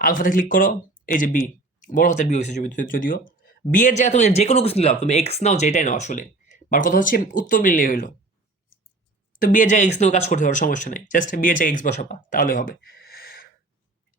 আলফাতে ক্লিক করো, এই যে বি বড় হাতের বি হয়েছে যদিও, বি এর জায়গায় তুমি যে কোনো কিছু নিলাম, তুমি এক্স নাও যেটাই নাও আসলে, বার কথা হচ্ছে উত্তর মিললেই হইলো। তো বি এর জায়গায় এক্স নিয়েও কাজ করতে পারো, সমস্যা নেই, জাস্ট বি এর জায়গায় এক্স বসাবা তাহলে হবে,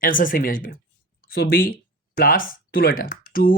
অ্যান্সার সেমই আসবে। সো বি প্লাস তুলো এটা 2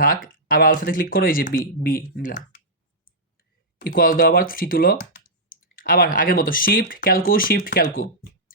ভাগ, আবার আলফাতে ক্লিক করো, এই যে বি নিলাম, ইকুয়াল দাও, আবার 3 তুলো, আবার আগের মতো শিফট ক্যালকু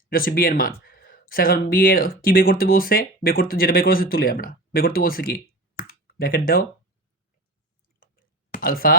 এটা হচ্ছে বি এর মান। এখন বি এর কি বের করতে বলছে, যেটা বের করেছে তুলে আমরা বের করতে বলছে কি, ব্র্যাকেট দাও আলফা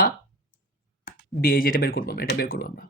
বি, যেটা বের করবো এটা বের করবো আমরা,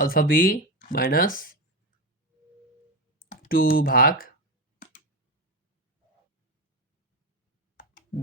আলফা বি মাইনাস 2 ভাগ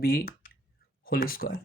বি হোল স্কোয়ার।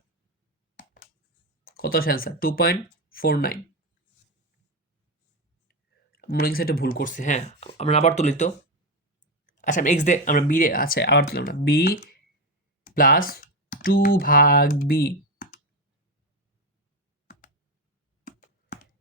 কত আসে অ্যান্সার? 2.49। মনে হচ্ছে এটা ভুল করছে। হ্যাঁ, আমরা আবার তুলি তো। আচ্ছা এক্স দে আমরা বি, আচ্ছা আবার তুললাম না, বি প্লাস 2 ভাগ বি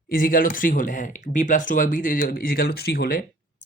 ইজিক্যাল টু 3 হলে, হ্যাঁ বি প্লাস 2 ভাগ বি ইজিক্যাল টু 3 হলে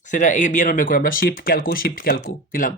সেটা এ বি এর মান বের করে আমরা শিফট ক্যালকু দিলাম।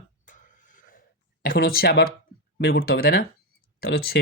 এখন হচ্ছে আবার বের করতে হবে, তাই না? তাহলে হচ্ছে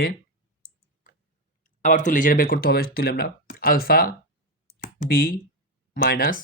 আবার তুলি, যেটা বের করতে হবে তুলি আমরা, আলফা বি মাইনাস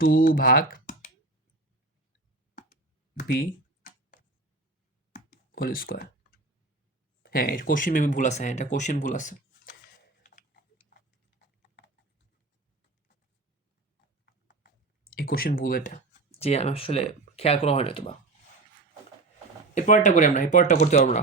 2 ভাগ বি হোল স্কোয়ার। হ্যাঁ কোশ্চেন মেবি ভুল আছে, হ্যাঁ এটা কোশ্চেন ভুল আছে। এই কোশ্চেন ভুল, এটা যে আমি আসলে খেয়াল করা হয় না তো। বা এরপরটা করি আমরা, এরপরটা করতে পারবো না।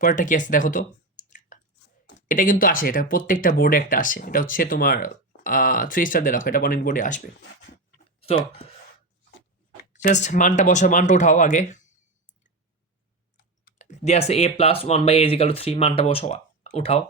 পরেরটা কি আছে দেখো তো, এটা কিন্তু আসে, এটা প্রত্যেকটা বোর্ডে একটা আসে, এটা হচ্ছে তোমার 3 স্টার দিয়ে রাখো, এটা অনেক বোর্ডে আসবে। তো জাস্ট মানটা উঠাও আগে, দিয়ে আছে a plus 1/a is equal to 3, মানটা উঠাও।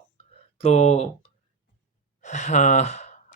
তো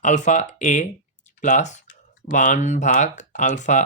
আলফা a প্লাস 1 ভাগ আলফা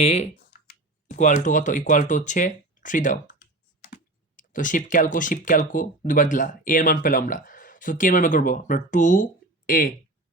a ইকুয়াল টু কত, ইকুয়াল টু হচ্ছে 3 দাও। তো শিফট ক্যালকু দুবার দিলা, a এর মান পেলাম আমরা। সো কি এর মান করবো আমরা, 2a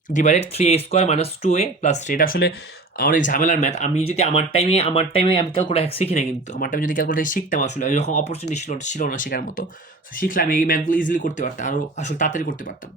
divided 3a square minus 2a plus 3। এটা আসলে অনেক ঝামেলার ম্যাথ। আমি যদি আমার টাইমে আমি ক্যালকুলেটার শিখি না, কিন্তু আমার টাইমে যদি ক্যালকুলেটার শিখতাম, আসলে এরকম অপরচুনিটি ছিল না শেখার মতো। তো শিখলাম এই ম্যাথগুলো ইজিলি করতে পারতাম, আরো আসলে তাড়াতাড়ি করতে পারতাম।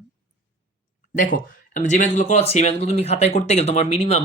দেখো আমি যে ম্যাথগুলো করাচ্ছি, এই ম্যাথগুলো তুমি খাতায় করতে গেলে তোমার মিনিমাম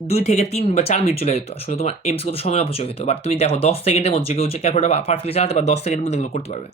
2 থেকে 3 বা 4 মিনিট চলে যেত, আসলে তোমার এমস কত সময় অপচয় হতো। বাট তুমি দেখো 10 সেকেন্ডের মধ্যে কেউ ক্যালকুলেটার পারফেক্টলি চালাতে পারে, 10 সেকেন্ডের মধ্যে এগুলো করতে পারবে।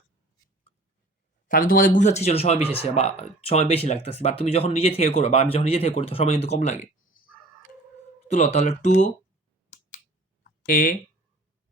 আমি তোমাদের বুঝাচ্ছি জন্য সময় বেশি আছে বা সময় বেশি লাগতেছে, বা তুমি যখন নিজে থেকে করো বা আমি যখন নিজে থেকে করি তো সময় কিন্তু কম লাগে। তুলো তাহলে 2a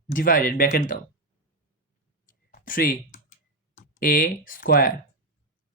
ডিভাইডেড ব্র্যাকেট দাও 3a square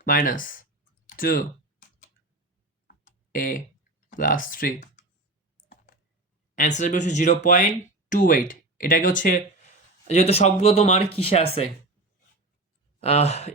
minus 2a plus 3, answer হচ্ছে 0.28। এটাকে হচ্ছে যেহেতু সবগুলো তোমার কিসে আছে,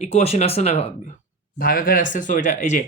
ইকুয়েশন আছে না, ভাগাকার আছে। সো এটা এই যে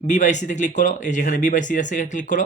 বি বাই সিতে ক্লিক করো, এই যেখানে বি বাই সি আছে ক্লিক করো,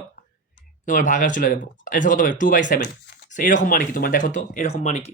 তোমার ভাগার চলে যাবো। অ্যান্সার কত হবে 2/7। এরকম মানে কি তোমার, দেখো তো এরকম মানে কি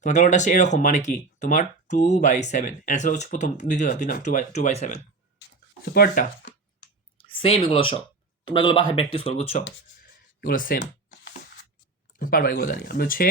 তোমার ক্যালকুলেটার আসে এরকম মানে কি তোমার 2/7। অ্যান্সার হচ্ছে প্রথম, দ্বিতীয় 2/7। সো পরেরটা সেম, এগুলো সব তোমরা এগুলো বাসায় প্র্যাকটিস করো, বুঝছো? এগুলো সেম পারবা, এগুলো জানি আমি। হচ্ছে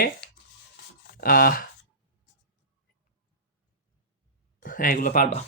হ্যাঁ এগুলো পারবা,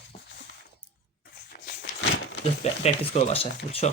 প্র্যাকটিস করো বাসায়, বুঝছো?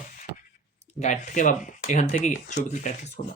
গাইড থেকে বা এখান থেকে ছবি তুলে প্র্যাকটিস করবা।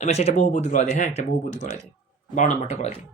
আমি সেটা বহুপদী করা দিই, হ্যাঁ একটা বহুপদী করা দিই, 12 নম্বরটা করা দিই।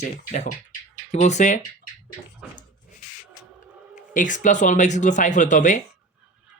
যে দেখো কি বলছে, x প্লাস 1/x ইকুয়াল 5 হলে তবে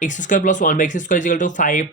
x square plus 1/x square equal to 5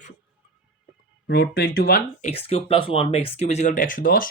root 21, x cube plus 1/x cube equal to 110,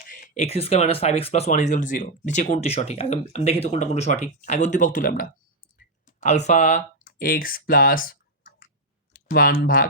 x square minus 5x plus 1 equal to 0। নিচে কোনটি সঠিক? আগে আমি দেখি তো কোনটা সঠিক। আগে উদ্দীপক তুলে আমরা আলফা x প্লাস 1 ভাগ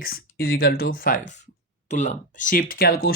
x ইকুয়াল টু 5 তুললাম, শিফট ক্যালকু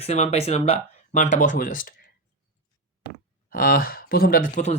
x এর মান পাইছিলাম আমরা, মানটা বসাবো জাস্ট। প্রথম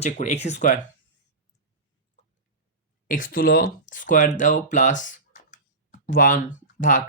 চেক করি, x স্কোয়ার, x তুলো স্কোয়ার দাও প্লাস 1 ভাগ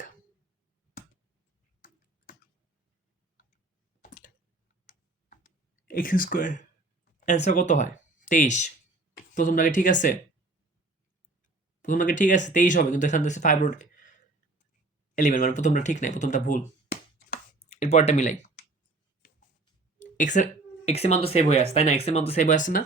x স্কোয়ার, অ্যান্সার কত হয় 23। প্রথমটাকে ঠিক আছে, 23 হবে, কিন্তু এখানে 5 রুট 11, মানে প্রথমটা ঠিক নাই, প্রথমটা ভুল। এরপরটা মিলাই, x এর মান তো সেভ হয়ে আছে, তাই না? x এর মান তো সেভ হয়ে আছে না?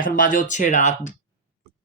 এখন বাজে হচ্ছে রাত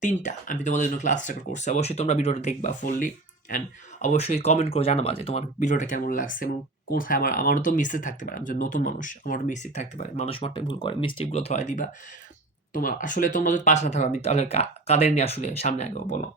3টা। আমি তোমাদের জন্য ক্লাস রেকর্ড করছি, অবশ্যই তোমরা ভিডিওটা দেখবা ফুললি, অ্যান্ড অবশ্যই কমেন্ট করে জানাবা যে তোমার ভিডিওটা কেমন লাগছে এবং কোথায় আমারও তো মিস্টেক থাকতে পারে। আমি যে নতুন মানুষ, আমারও মিস্টেক থাকতে পারে। মানুষ মাত্রই ভুল করে। মিস্টেকগুলো ধরায় দিবা। তোমরা যদি পাশে না থাকো আমি তাহলে কাদের নিয়ে আসলে সামনে আগাবো বলো?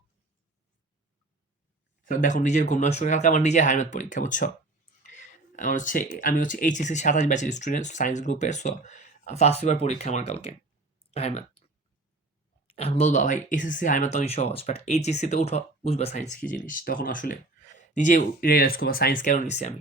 তো দেখো নিজের ঘুম নষ্ট করে কালকে আমার নিজের হায়ানাত পরীক্ষা, বুঝছো? আমি হচ্ছে এইচএসসি 27 ব্যাচের স্টুডেন্ট সায়েন্স গ্রুপের। সো ফার্স্ট পেপার পরীক্ষা আমার কালকে হায়ানাত। এখন বলবা ভাই এসএসসি হায়ানাত অনেক সহজ, বাট এইচএসসি তে উঠো বুঝবা সায়েন্স কি জিনিস। তখন আসলে নিজে রিয়েলাইজ করবা সায়েন্স কেন নিচ্ছি আমি।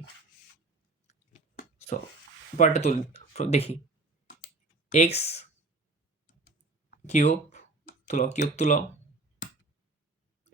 সো পরেরটা তো দেখি। এক্স কিউব তুলো,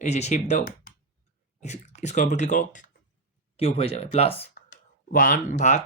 এই যে শেপ দাও, স্কোয়ার উপর ক্লিক করো, কিউব হয়ে যাবে। প্লাস 1 ভাগ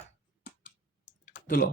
তুলো,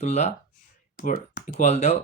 তুললা, এবার ইকুয়াল দাও,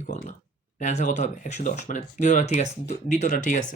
ইকুয়াল না, অ্যান্সার কত হবে? 110। মানে দ্বিতীয়টা ঠিক আছে, দ্বিতীয়টা ঠিক আছে।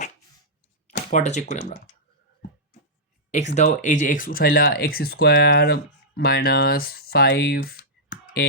পরটা চেক করি আমরা। এক্স দাও, এই যে এক্স উঠাইলা, x square minus 5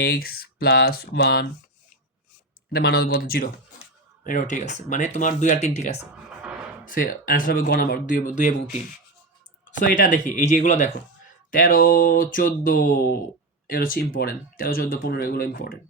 x plus 1, এটা মানে কত? 0। এটাও ঠিক আছে, মানে তোমার 2 আর 3 ঠিক আছে। সে অ্যান্সার হবে গ নাম্বার 2 এবং 3। সো এটা দেখি, এই যে এগুলো দেখো 13 14 এগুলো হচ্ছে ইম্পর্টেন্ট। 13 14 15 এগুলো ইম্পর্টেন্ট।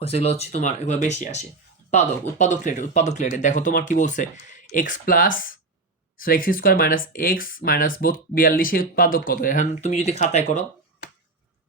সেগুলো হচ্ছে তোমার এগুলো বেশি আসে। উৎপাদক রিলেটেড দেখো তোমার কি বলছে, x plus x square minus x minus 42 এর উৎপাদক কত? এখন তুমি যদি খাতায় করো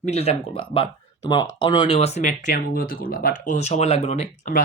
মিডল টার্ম করবা, বাট তোমার অনন্য আছে ম্যাট্রিয়াম ওগুলোতে করবা, বাট ও সময় লাগবে অনেক। আমরা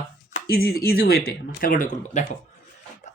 ইজি ওয়েতে আমরা ক্যালকুলেট করবো। দেখো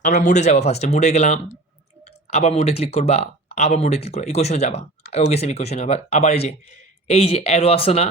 আমরা মুডে যাবো, ফার্স্টে মুডে গেলাম, আবার মুডে ক্লিক করবা, আবার মুডে ক্লিক করবা, ইকুয়েশনে যাবা, ও গেছে ইকুয়েশনে। আবার এই যে অ্যারো আছে না,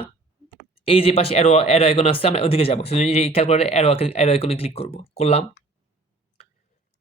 এই যে পাশে অ্যারো আইকন আসছে, আমরা ওদিকে যাবো। এই যে ক্যালকুলেটর অ্যারো আইকনে ক্লিক করলাম,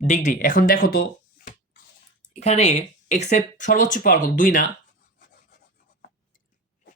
ডিগ্রি। এখন দেখো তো এখানে এক্স এর সর্বোচ্চ পাওয়ার কত? 2 না?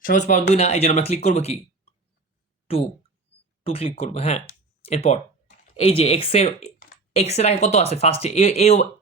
সর্বোচ্চ পাওয়ার 2 না? এই জন্য আমরা ক্লিক করবো কি 2 ক্লিক করবো। হ্যাঁ, এরপর এই যে এক্স এর আগে কত আছে ফার্স্টে?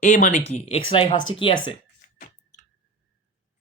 এ মানে কি? এক্স এর আগে ফার্স্টে কি আছে?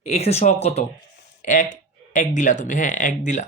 এক্স এর সহগ কত? 1 দিলা তুমি। হ্যাঁ, 1 দিলা,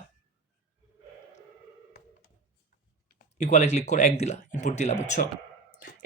ইকুয়ালে ক্লিক করে 1 দিলা, ইনপুট দিলা, বুঝছো?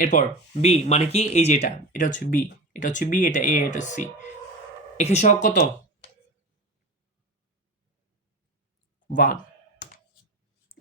এরপর বি মানে কি? এই যে এটা হচ্ছে বি, এটা হচ্ছে বি, এটা এ, এটা সি। এক্স এর সহগ কত?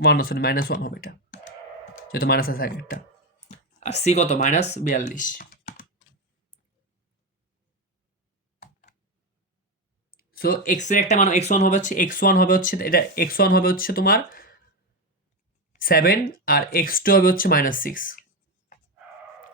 1 সরি -1 হবে এটা, যেহেতু মাইনাস আছে আগে একটা। আর সি কত? -42। সো এক্স এর একটা মান x1 এটা x1 হবে হচ্ছে তোমার 7 আর x2 হবে হচ্ছে -6।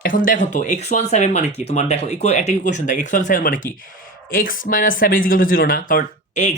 এখন দেখো তো x1 7 মানে কি? তোমার দেখো একটা ইকুয়েশন দেখো, x1 7 মানে কি? x - 7 = 0 না, কারণ x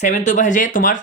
7 তো পাশে যায় তোমার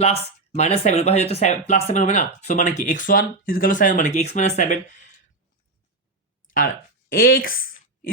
প্লাস -7 পাশে যেতে +7 হবে না। সো মানে কি x1 = 7 মানে কি x - 7, আর x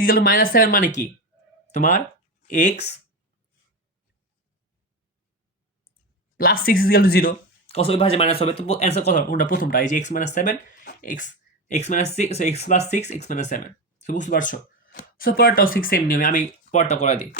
= -7 মানে কি তোমার x +6 = 0। কত ওই পাশে মাইনাস হবে, তো অ্যান্সার কত? কোনটা? প্রথমটা, এই যে x - 7, x x - 6, so x + 6 x - 7। So বুঝতে পারছো? সো পরেরটাও 6 সেম নিয়মে আমি পরেরটা করে দিই।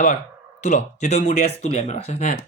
আবার তুলো, যেহেতু মুডে আছে তুলি আমার আসলে। হ্যাঁ,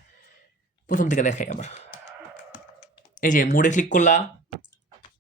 প্রথম থেকে দেখাই আবার। এই যে মুডে ক্লিক করলা,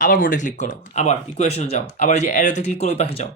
আবার মুডে ক্লিক করো, আবার ইকুয়েশনে যাও, আবার এই যে অ্যারোতে ক্লিক করো, ওই পাশে যাও।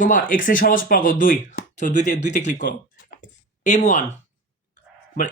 তোমার x এর সর্বোচ্চ পাওয়া কত? 2। তো 2তে ক্লিক করো। m1 মানে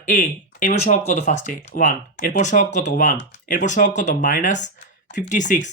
এম এর সহগ কত? ফার্স্টে 1, এরপর সহগ কত? 1, এরপর সহগ কত? -56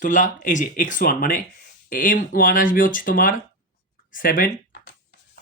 তুললা। এই যে x1 মানে m1 আসবে হচ্ছে তোমার 7,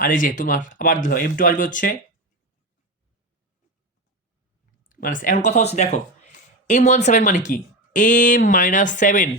আর এই যে তোমার আবার দিল m2 আসবে হচ্ছে মানে। এখন কথা হচ্ছে দেখো m1 7 মানে কি? m-7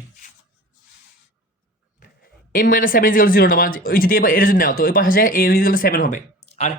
m-7 = 0 না, মানে ওই যদি এবার এটা যদি নাও তো ওই পাশে যায় m = 7 হবে। আর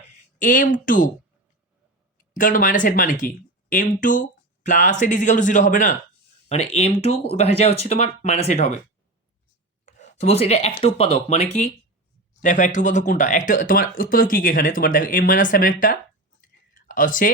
m2 = -8 মানে কি? m2 + 8 = 0 হবে না, মানে m2 ওই পাশে যায় হচ্ছে তোমার -8 হবে। তো বলছে এটা একটা উৎপাদক মানে কি? দেখো একটা উৎপাদক কোনটা? একটা তোমার উৎপাদক কি এখানে? তোমার দেখো m-7 একটা হচ্ছে,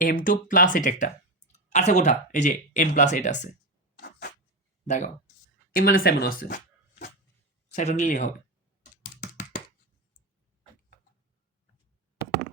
m2 + 8 একটা আছে। কোথা? এই যে m + 8 আছে, দেখো m-7 আছে, সেটা নিলেই হবে।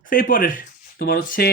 সেই পরের তোমার হচ্ছে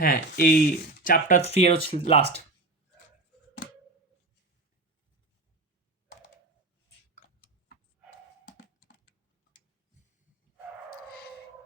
হ্যাঁ এই চ্যাপ্টার 3 এর হচ্ছে last.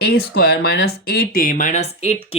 a square minus 8a minus 8k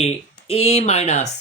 a minus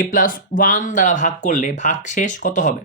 a plus 1 দ্বারা ভাগ করলে ভাগ শেষ কত হবে?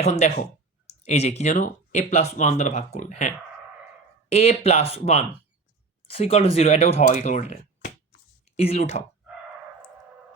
এখন দেখো এই যে কি জানো, a প্লাস 1 দ্বারা ভাগ করলে, হ্যাঁ a প্লাস 1 ইকুয়াল টু 0, এটা উঠাও আগে ক্যালকুলেটরে, ইজিলি উঠাও।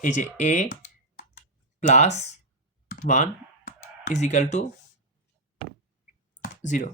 এই যে a plus 1 is equal to 0,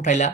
উঠাইলা।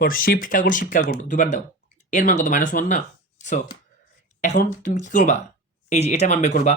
পর শিফট খেয়াল করবো, দুবার দাও, এর মান কত? -1 না? সো এখন তুমি কি করবা, এই যে এটা মান বের করবা,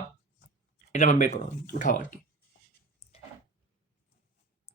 এটা মান বের করো, উঠাও আর কি।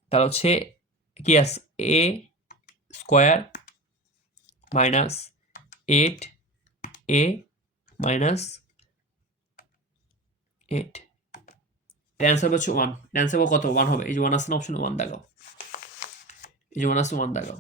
তাহলে হচ্ছে কি আছে, a square minus 8a minus 8, answer হচ্ছে 1, অ্যান্সার কত? 1 হবে। এই যে 1 আছে না অপশন, 1 দাগাও, এই যে 1 আছে 1 দাগাও।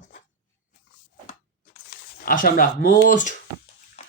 আসো আমরা মোস্ট,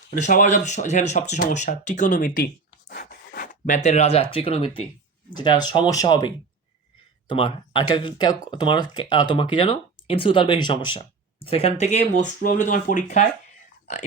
মানে সবার যেখানে সবচেয়ে সমস্যা, ত্রিকোণমিতি, ম্যাথের রাজা ত্রিকোণমিতি, যেটা সমস্যা হবেই তোমার। আর তোমার কি জানো, এমসিকিউ তার বেশি সমস্যা। সেখান থেকে মোস্ট প্রবলি তোমার পরীক্ষায়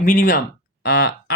মিনিমাম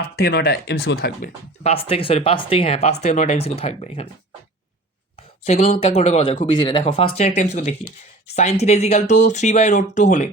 8 থেকে 9টা এমসিকিউ থাকবে, 5 থেকে 9টা এমসিকিউ থাকবে এখানে। সেগুলো ক্যালকুলেট করা যায় খুব ইজিলি। দেখো ফার্স্টে একটা এমসিকিউ দেখি, sine theta is equal to 3/√2 হলে,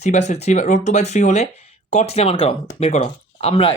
3/√2/3 হলে কট থিটা মান বের করো। আমরা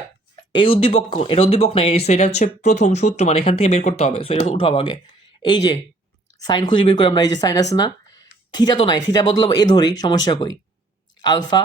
এই উদ্দীপক, এটা উদ্দীপক না, এটা হচ্ছে প্রথম সূত্র, মানে এখান থেকে বের করতে হবে। সো এটা উঠাবো আগে। এই যে সাইন খুঁজে বের করে আমরা, এই যে সাইন আছে না, থিটা তো নাই, থিটা বদলাবো এ ধরি, সমস্যা কই, আলফা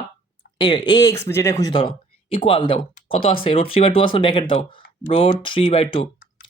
এ এক্স যেটা খুশি ধরো, ইকুয়াল দাও, কত আছে √3/2 আছে, ব্র্যাকেট দাও √3/2,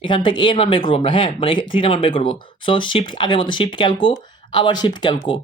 এখান থেকে এর মান বের করবো আমরা, হ্যাঁ মানে থিটা মান বের করবো। সো শিফট আগের মতো শিফট ক্যালকো, আবার শিফট ক্যালকো।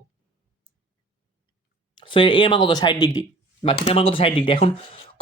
সো এর মান কত? 60 ডিগ্রি, বা থিটার মান কত? 60 ডিগ্রি। এখন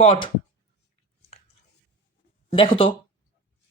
কট দেখো তো,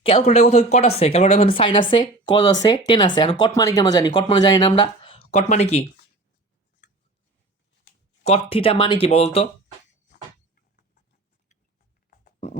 ক্যালকুলেটার কোথাও কট আছে, ক্যালকুলেটার সাইন আছে, কজ আছে, টেন আছে। এখন কট মানে কি আমরা জানি, কট মানে জানি না আমরা, কট মানে কি, কট থিটা মানে কি বলতো,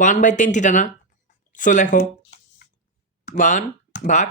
1/10 থিটা না? সো লেখো 1/10,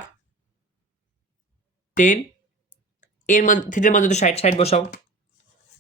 এর মান থিটার মান যদি 60 বসাও,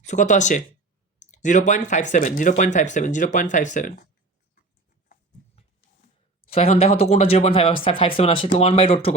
সো কত আসে? 0.57। সো এখন দেখো তো কোনটা 0.57 আসে, তো 1/√2,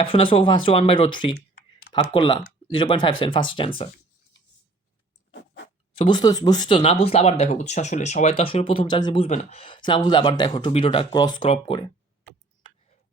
অপশন আছে ফার্স্ট 1/√3 ভাগ করলা 0.57, ফার্স্ট অ্যান্সার। তো বুঝছো না? বুঝলে আবার দেখো, বুঝছো? আসলে সবাই তো আসলে প্রথম চান্সে বুঝবে না, না বুঝলে আবার দেখো একটু ভিডিওটা ক্রপ করে।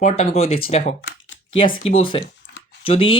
পরটা আমি করে দিচ্ছি, দেখো কি আছে, কি বলছে, যদি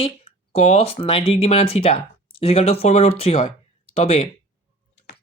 cos 90 ডিগ্রি মানে থিটা ইজ ইকুয়াল টু 4/√3 হয়, তবে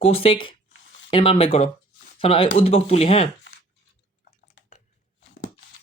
কোসেক এর মান বের করো। উদ্দীপক তুলি, হ্যাঁ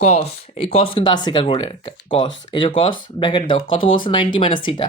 cos, এই cos কিন্তু আছে ক্যালকুলেটর, cos, এই যে cos ব্র্যাকেট দাও, কত বলছে? 90 মাইনাস থিটা,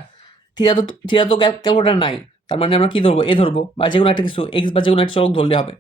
থিটা তো ক্যালকুলেটর নাই, তার মানে আমরা কি ধরবো? এ ধরবো, বা যে কোনো একটা কিছু এক্স বা যে কোনো একটা চলক ধরলে হবে।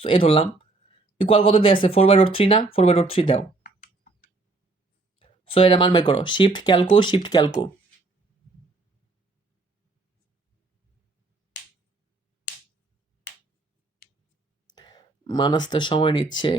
সো এ ধরলাম, ইকুয়াল কত দিয়ে আছে? 4/√3 না? 4/√3 দাও। সো এটা মান বের করো, শিফট ক্যালকো। মান আসতে সময় নিচ্ছে।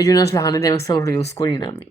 এই জন্য আসলে 100 mx ক্যালকুলেটর ইউজ করি না আমি।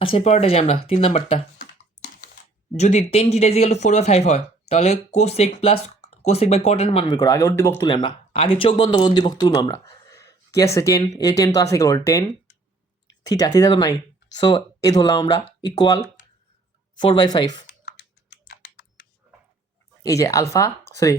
আচ্ছা এরপরটা যে আমরা 3 নাম্বারটা, যদি 10 থিটা ইজ ইকুয়াল টু 4/5 হয়, তাহলে cosec plus cosec by cot এর মান বের করো। আগে উদ্দীপক তুলে আমরা, আগে চোখ বন্ধ করে উদ্দীপক তুলবো আমরা। কি আছে? 10, এই 10 তো আছে কেবল, 10 থিটা তো নাই, সো এ ধরলাম আমরা, ইকুয়াল 4/5, এই যে আলফা, সরি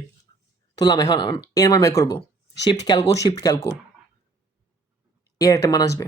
তুললাম। এখন এর মান বের করবো, শিফট ক্যালকো, এর একটা মান আসবে।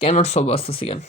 ক্যানট সলভ আসতেছি কেন?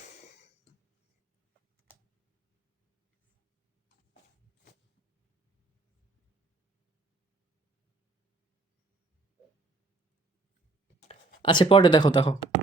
আচ্ছা পরে দেখো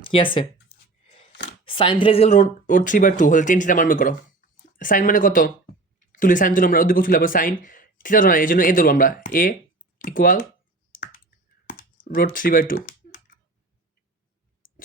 কি আছে, সাইন থিটা ইকুয়াল রুট 3/2 হলে টেন থিটা মান বের করো। সাইন মানে কত তুলি, সাইন তুলে আমরা উদ্দীপক তুলে সাইন থিটা তো না, এই জন্য এ ধরবো আমরা, এ ইকুয়াল রুট 3/2।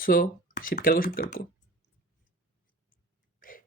সো শিফট ক্যালকো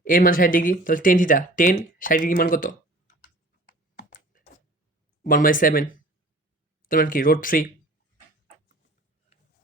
এর মান 60 ডিগ্রি, তাহলে টেন থিটা 10 60 ডিগ্রি মান কত 1/7, তার মানে কি রুট 3।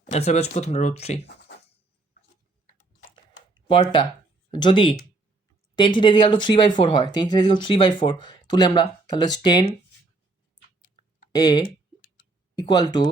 অ্যান্সার হচ্ছে প্রথমটা রুট 3। পরটা যদি টেন থিটা ইকুয়াল টু 3/4 হয়, টেন থিটা ইকুয়াল 3/4 তুলে আমরা, তাহলে হচ্ছে 10 a ইকুয়াল টু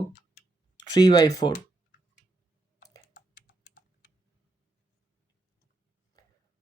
3/4,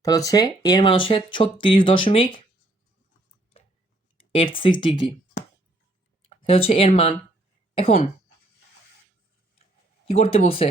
তাহলে হচ্ছে এর মান হচ্ছে 36.86 ডিগ্রি, তাহলে হচ্ছে এর মান। এখন কি করতে বলছে,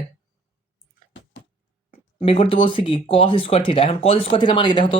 বের করতে বলছে কি cos স্কয়ার থিটা। এখন cos স্কয়ার থিটা মানে কি দেখো তো,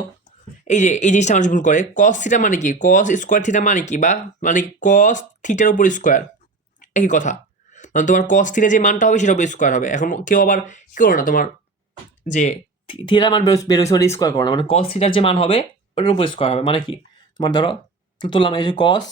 এই যে এই জিনিসটা মানুষ ভুল করে, cos থিটা মানে কি, cos স্কয়ার থিটা মানে কি, বা মানে cos থিটার উপর স্কয়ার, একই কথা। মানে তোমার cos থিটা যে মানটা হবে সেটার উপর স্কয়ার হবে। এখন কেউ আবার কি করো না, তোমার যে থিটার মান বেরোচ্ছে ওটা স্কয়ার করো না, মানে cos থিটার যে মান হবে ওটার উপর স্কয়ার হবে। মানে কি তোমার ধরো তুললাম এই যে cos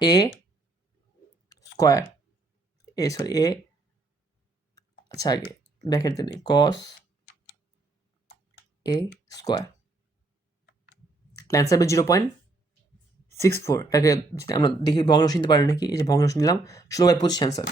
a স্কয়ার, এ আচ্ছা আগে ব্র্যাকেট দিই, cos a স্কয়ার, অ্যান্সার হবে 0.64। এটাকে যদি আমরা দেখি ভগ্নাংশ নিতে পারি নাকি, এই যে ভগ্নাংশ নিলাম 16/25 অ্যান্সার,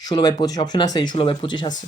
16/25 অপশন আছে, এই 16/25 আছে।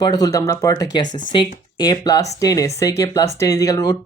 পরেরটা তুলতে আমরা, পরেরটা কি আছে, sec a plus 10a, sec a plus 10 equal root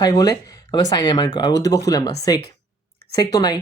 5 হলে তবে সাইনের মান, আর উদ্দীপক তুলে আমরা sec তো নাই,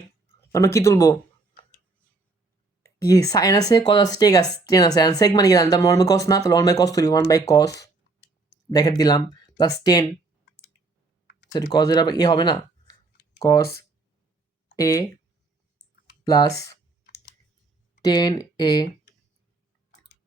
আমরা কি তুলবো, কি সাইন আছে cos আছে টেক আছে 10 আছে, আর sec মানে কি জানতাম 1/cos না, তাহলে 1/cos তুলি, 1/cos ব্র্যাকেট দিলাম প্লাস 10, সরি cos এর আবার এ হবে না, cos a plus 10a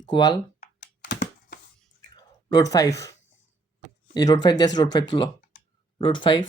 equal root 5, এই রুট 5 দিয়ে আছে, রুট 5 তুলো, রুট 5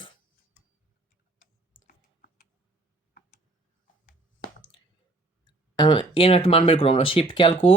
এর একটা মান বের করবো আমরা, শিফট ক্যালকো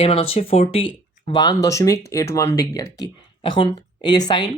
এর মান হচ্ছে 41.81 ডিগ্রি আর কি। এখন এই যে সাইন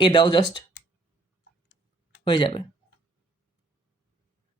এ দাও জাস্ট হয়ে যাবে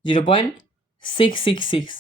0.666,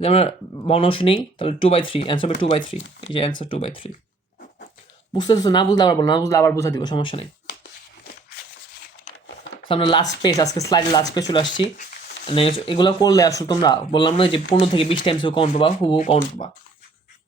আমরা ভগ্নাংশ নেই তাহলে 2/3, অ্যান্সার হবে 2/3, এই যে অ্যান্সার 2/3। বুঝতেছো না, বুঝলে আবার বলো, না বুঝলে আবার বুঝা দিব, সমস্যা নেই। আমরা লাস্ট পেজ, আজকে স্লাইডের লাস্ট পেজ চলে আসছি। এগুলো করলে আসলে তোমরা বললাম না যে 15 থেকে 20 টাইমস কাউন্ট পাবা, হুবহু কাউন্ট পাবা,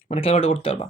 মানে ক্যালকুলেট করতে পারবা।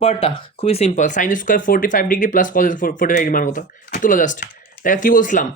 পরটা খুবই simple, sine square 45 degree plus cos 45 degree মান কত তুলো জাস্ট। দেখা কি বলছিলাম,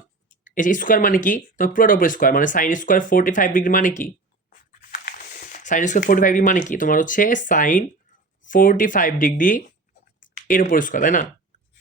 এই যে স্কোয়ার মানে কি, তোমার পুরোটা উপর স্কোয়ার, মানে সাইন স্কোয়ার 45 ডিগ্রি মানে কি, সাইন স্কোয়ার 45 ডিগ্রি মানে কি তোমার হচ্ছে সাইন 45 ডিগ্রি এর উপর স্কোয়ার, তাই না,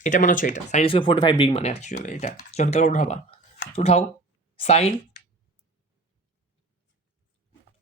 এটা মানে হচ্ছে এটা সাইন স্কোয়ার 45 ডিগ্রি মানে অ্যাকচুয়ালি এটা, যখন তোমরা উঠাবা উঠাও সাইন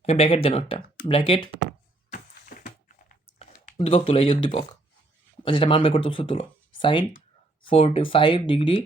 ব্র্যাকেট দেন একটা, ব্র্যাকেট উদ্দীপক তুলো, এই যে উদ্দীপক যেটা মান বের করতে তুলো, sine 45 degree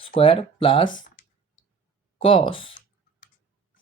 square plus cos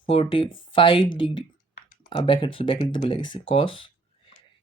45 degree, আর ব্র্যাকেট দিতে ভুলে গেছি, কস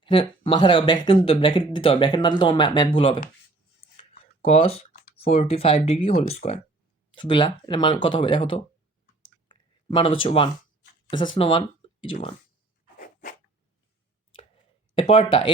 এখানে মাথা রাখা ব্র্যাকেট কিন্তু ব্র্যাকেট দিতে হবে, ব্র্যাকেট না দিলে তোমার ম্যাথ ভুল হবে, কস 45 ডিগ্রি হোল স্কোয়ার দিলা, এটা মান কত হবে দেখো তো, মান হচ্ছে 1, না 1, এই যে 1। এই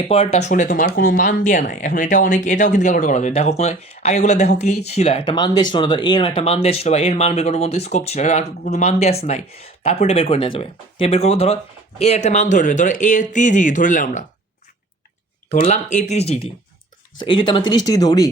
পরেরটা আসলে তোমার কোনো মান দেওয়া নাই, এখন এটাও কিন্তু ক্যালকুলেট করা যায়। দেখো কোনো আগেগুলো দেখো কি ছিল, একটা মান দিয়েছিল না, এর একটা মান দিয়েছিল বা এর মান বের করার মধ্যে স্কোপ ছিল, আর কোনো মান দিয়ে আসে নাই, তারপর এটা বের করে নেওয়া যাবে। বের করবো, ধরো এর একটা মান ধরবে, ধরো এ 30 ডিগ্রি ধরলাম আমরা, ধরলাম এ 30 ডিগ্রি, এই যদি আমরা 30 ডিগ্রি ধরি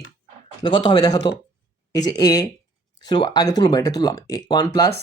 তাহলে কত হবে দেখো তো, এই যে এ আগে তুলবো, এটা তুললাম 1 প্লাস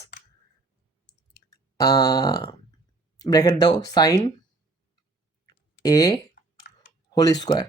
ব্র্যাকেট দাও সাইন এ হোল স্কোয়ার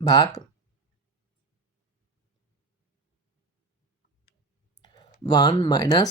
ভাগ 1 মাইনাস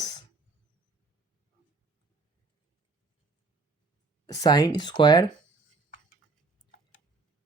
সাইন স্কোয়ার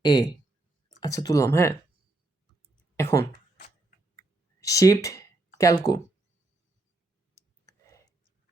এ, আচ্ছা তুললাম। হ্যাঁ, এখন শিফট ক্যালকো,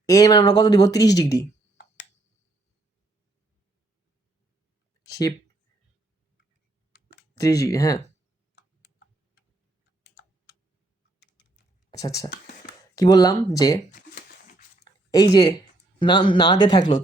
এর মান আমরা কত দিব? 30 ডিগ্রি। শিফট 30 ডিগ্রি, হ্যাঁ। আচ্ছা আচ্ছা, কি বললাম যে এই যে না দিয়ে থাকলো,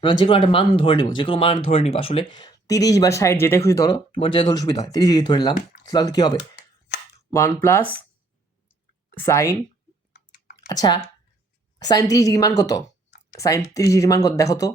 আমরা যে কোনো একটা মান ধরে নিব, যে কোনো মান ধরে নিব আসলে 30 বা 60 যেটা খুশি ধরো, তোমার যেটা ধরলে সুবিধা হয়, 30 ডিগ্রি ধরে নিলাম। তাহলে কি হবে? 1 প্লাস সাইন, আচ্ছা সাইন 30 ডিগ্রি মান কত? সাইন 30 ডিগ্রি মান কত দেখো তো?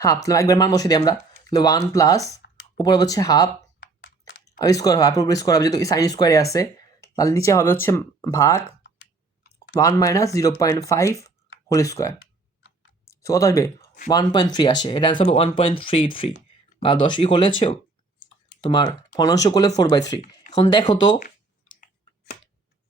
হাফ। তাহলে একবার মান বসে দিই আমরা, তাহলে 1 প্লাস উপরে হচ্ছে হাফ, আর স্কোয়ার হবে, উপরে স্কোয়ার হবে, যেহেতু সাইন স্কোয়ারে আছে, তাহলে নিচে হবে হচ্ছে ভাগ 1 মাইনাস 0.5 হোল স্কোয়ার। সো কত আসবে? 1.3 আসে, এটা অ্যান্সার হবে 1.33 বা 10 করলে হচ্ছে তোমার ফলনাংশ করলে 4/3। এখন দেখো তো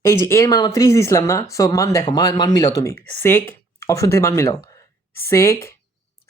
এই যে এর মান আমরা 30 দিয়েছিলাম না, সো মান দেখো, মান মিলাও তুমি, সেক অপশন থেকে মান মিলাও, সেক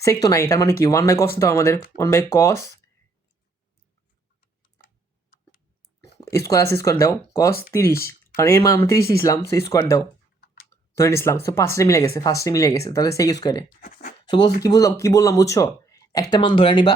সেক তো নাই, তার মানে কি 1/cos তো আমাদের 1/cos স্কোয়ার আছে, স্কোয়ার দাও, cos 30, কারণ এর মান আমরা 30 দিয়েছিলাম, সো স্কোয়ার দাও, ধরে নিছিলাম, সো ফার্স্টে মিলে গেছে, তাহলে সেক স্কোয়ারে। সো বলছি কি বললাম বুঝছো? একটা মান ধরে নিবা,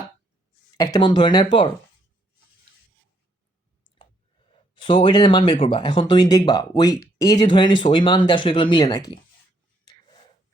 একটা মান ধরে নেওয়ার পর সো ওইটার মান বের করবা। এখন তুমি দেখবা ওই এই যে ধরে নিছো ওই মান দিয়ে আসলে এগুলো মিলে নাকি।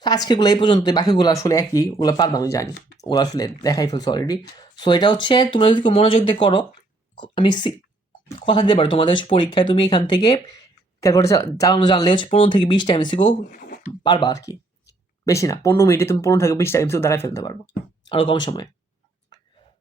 আজকেগুলো এই পর্যন্ত, বাকিগুলো আসলে একই, ওগুলো পারবা আমি জানি, ওগুলো আসলে দেখাই ফেলছো অলরেডি। সো এটা হচ্ছে তোমরা যদি মনোযোগ দিয়ে করো, আমি কথা দিতে পারো তোমাদের পরীক্ষায় তুমি এখান থেকে ক্যালকুলেটর চালানো জানলে হচ্ছে 15 থেকে 20টা এমসিকিউ পারবা আর কি, বেশি না, 15 মিনিটে তুমি 15 থেকে 20টা এমসিকিউ দেখাই ফেলতে পারবো আরো কম সময়ে।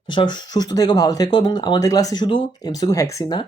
তো সব সুস্থ থেকো, ভালো থেকো, এবং আমাদের ক্লাসে শুধু এমসিকিউ হ্যাক্সই না,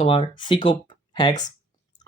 তোমার সিকো হ্যাক্স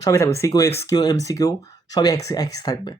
সবই থাকবে, সিকো এক্সকিউ এমসিকিউ সবই হ্যাক্স থাকবে।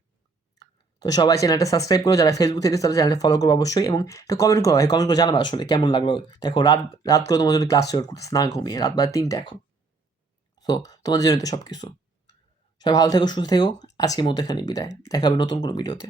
তো সবাই চ্যানেলটা সাবস্ক্রাইব করো, যারা ফেসবুক থেকে তারা চ্যানেলটা ফলো করবো অবশ্যই, এবং একটু কমেন্ট করো, কমেন্ট করে জানাবো আসলে কেমন লাগলো। দেখো রাত করে তোমার জন্য ক্লাস রেকর্ড করতেছে না ঘুমিয়ে, রাত 3টা এখন। তো তোমাদের জন্য তো সব কিছু। সবাই ভালো থেকো, সুস্থ থেকো, আজকের মতো এখানে বিদায়, দেখা হবে নতুন কোনো ভিডিওতে।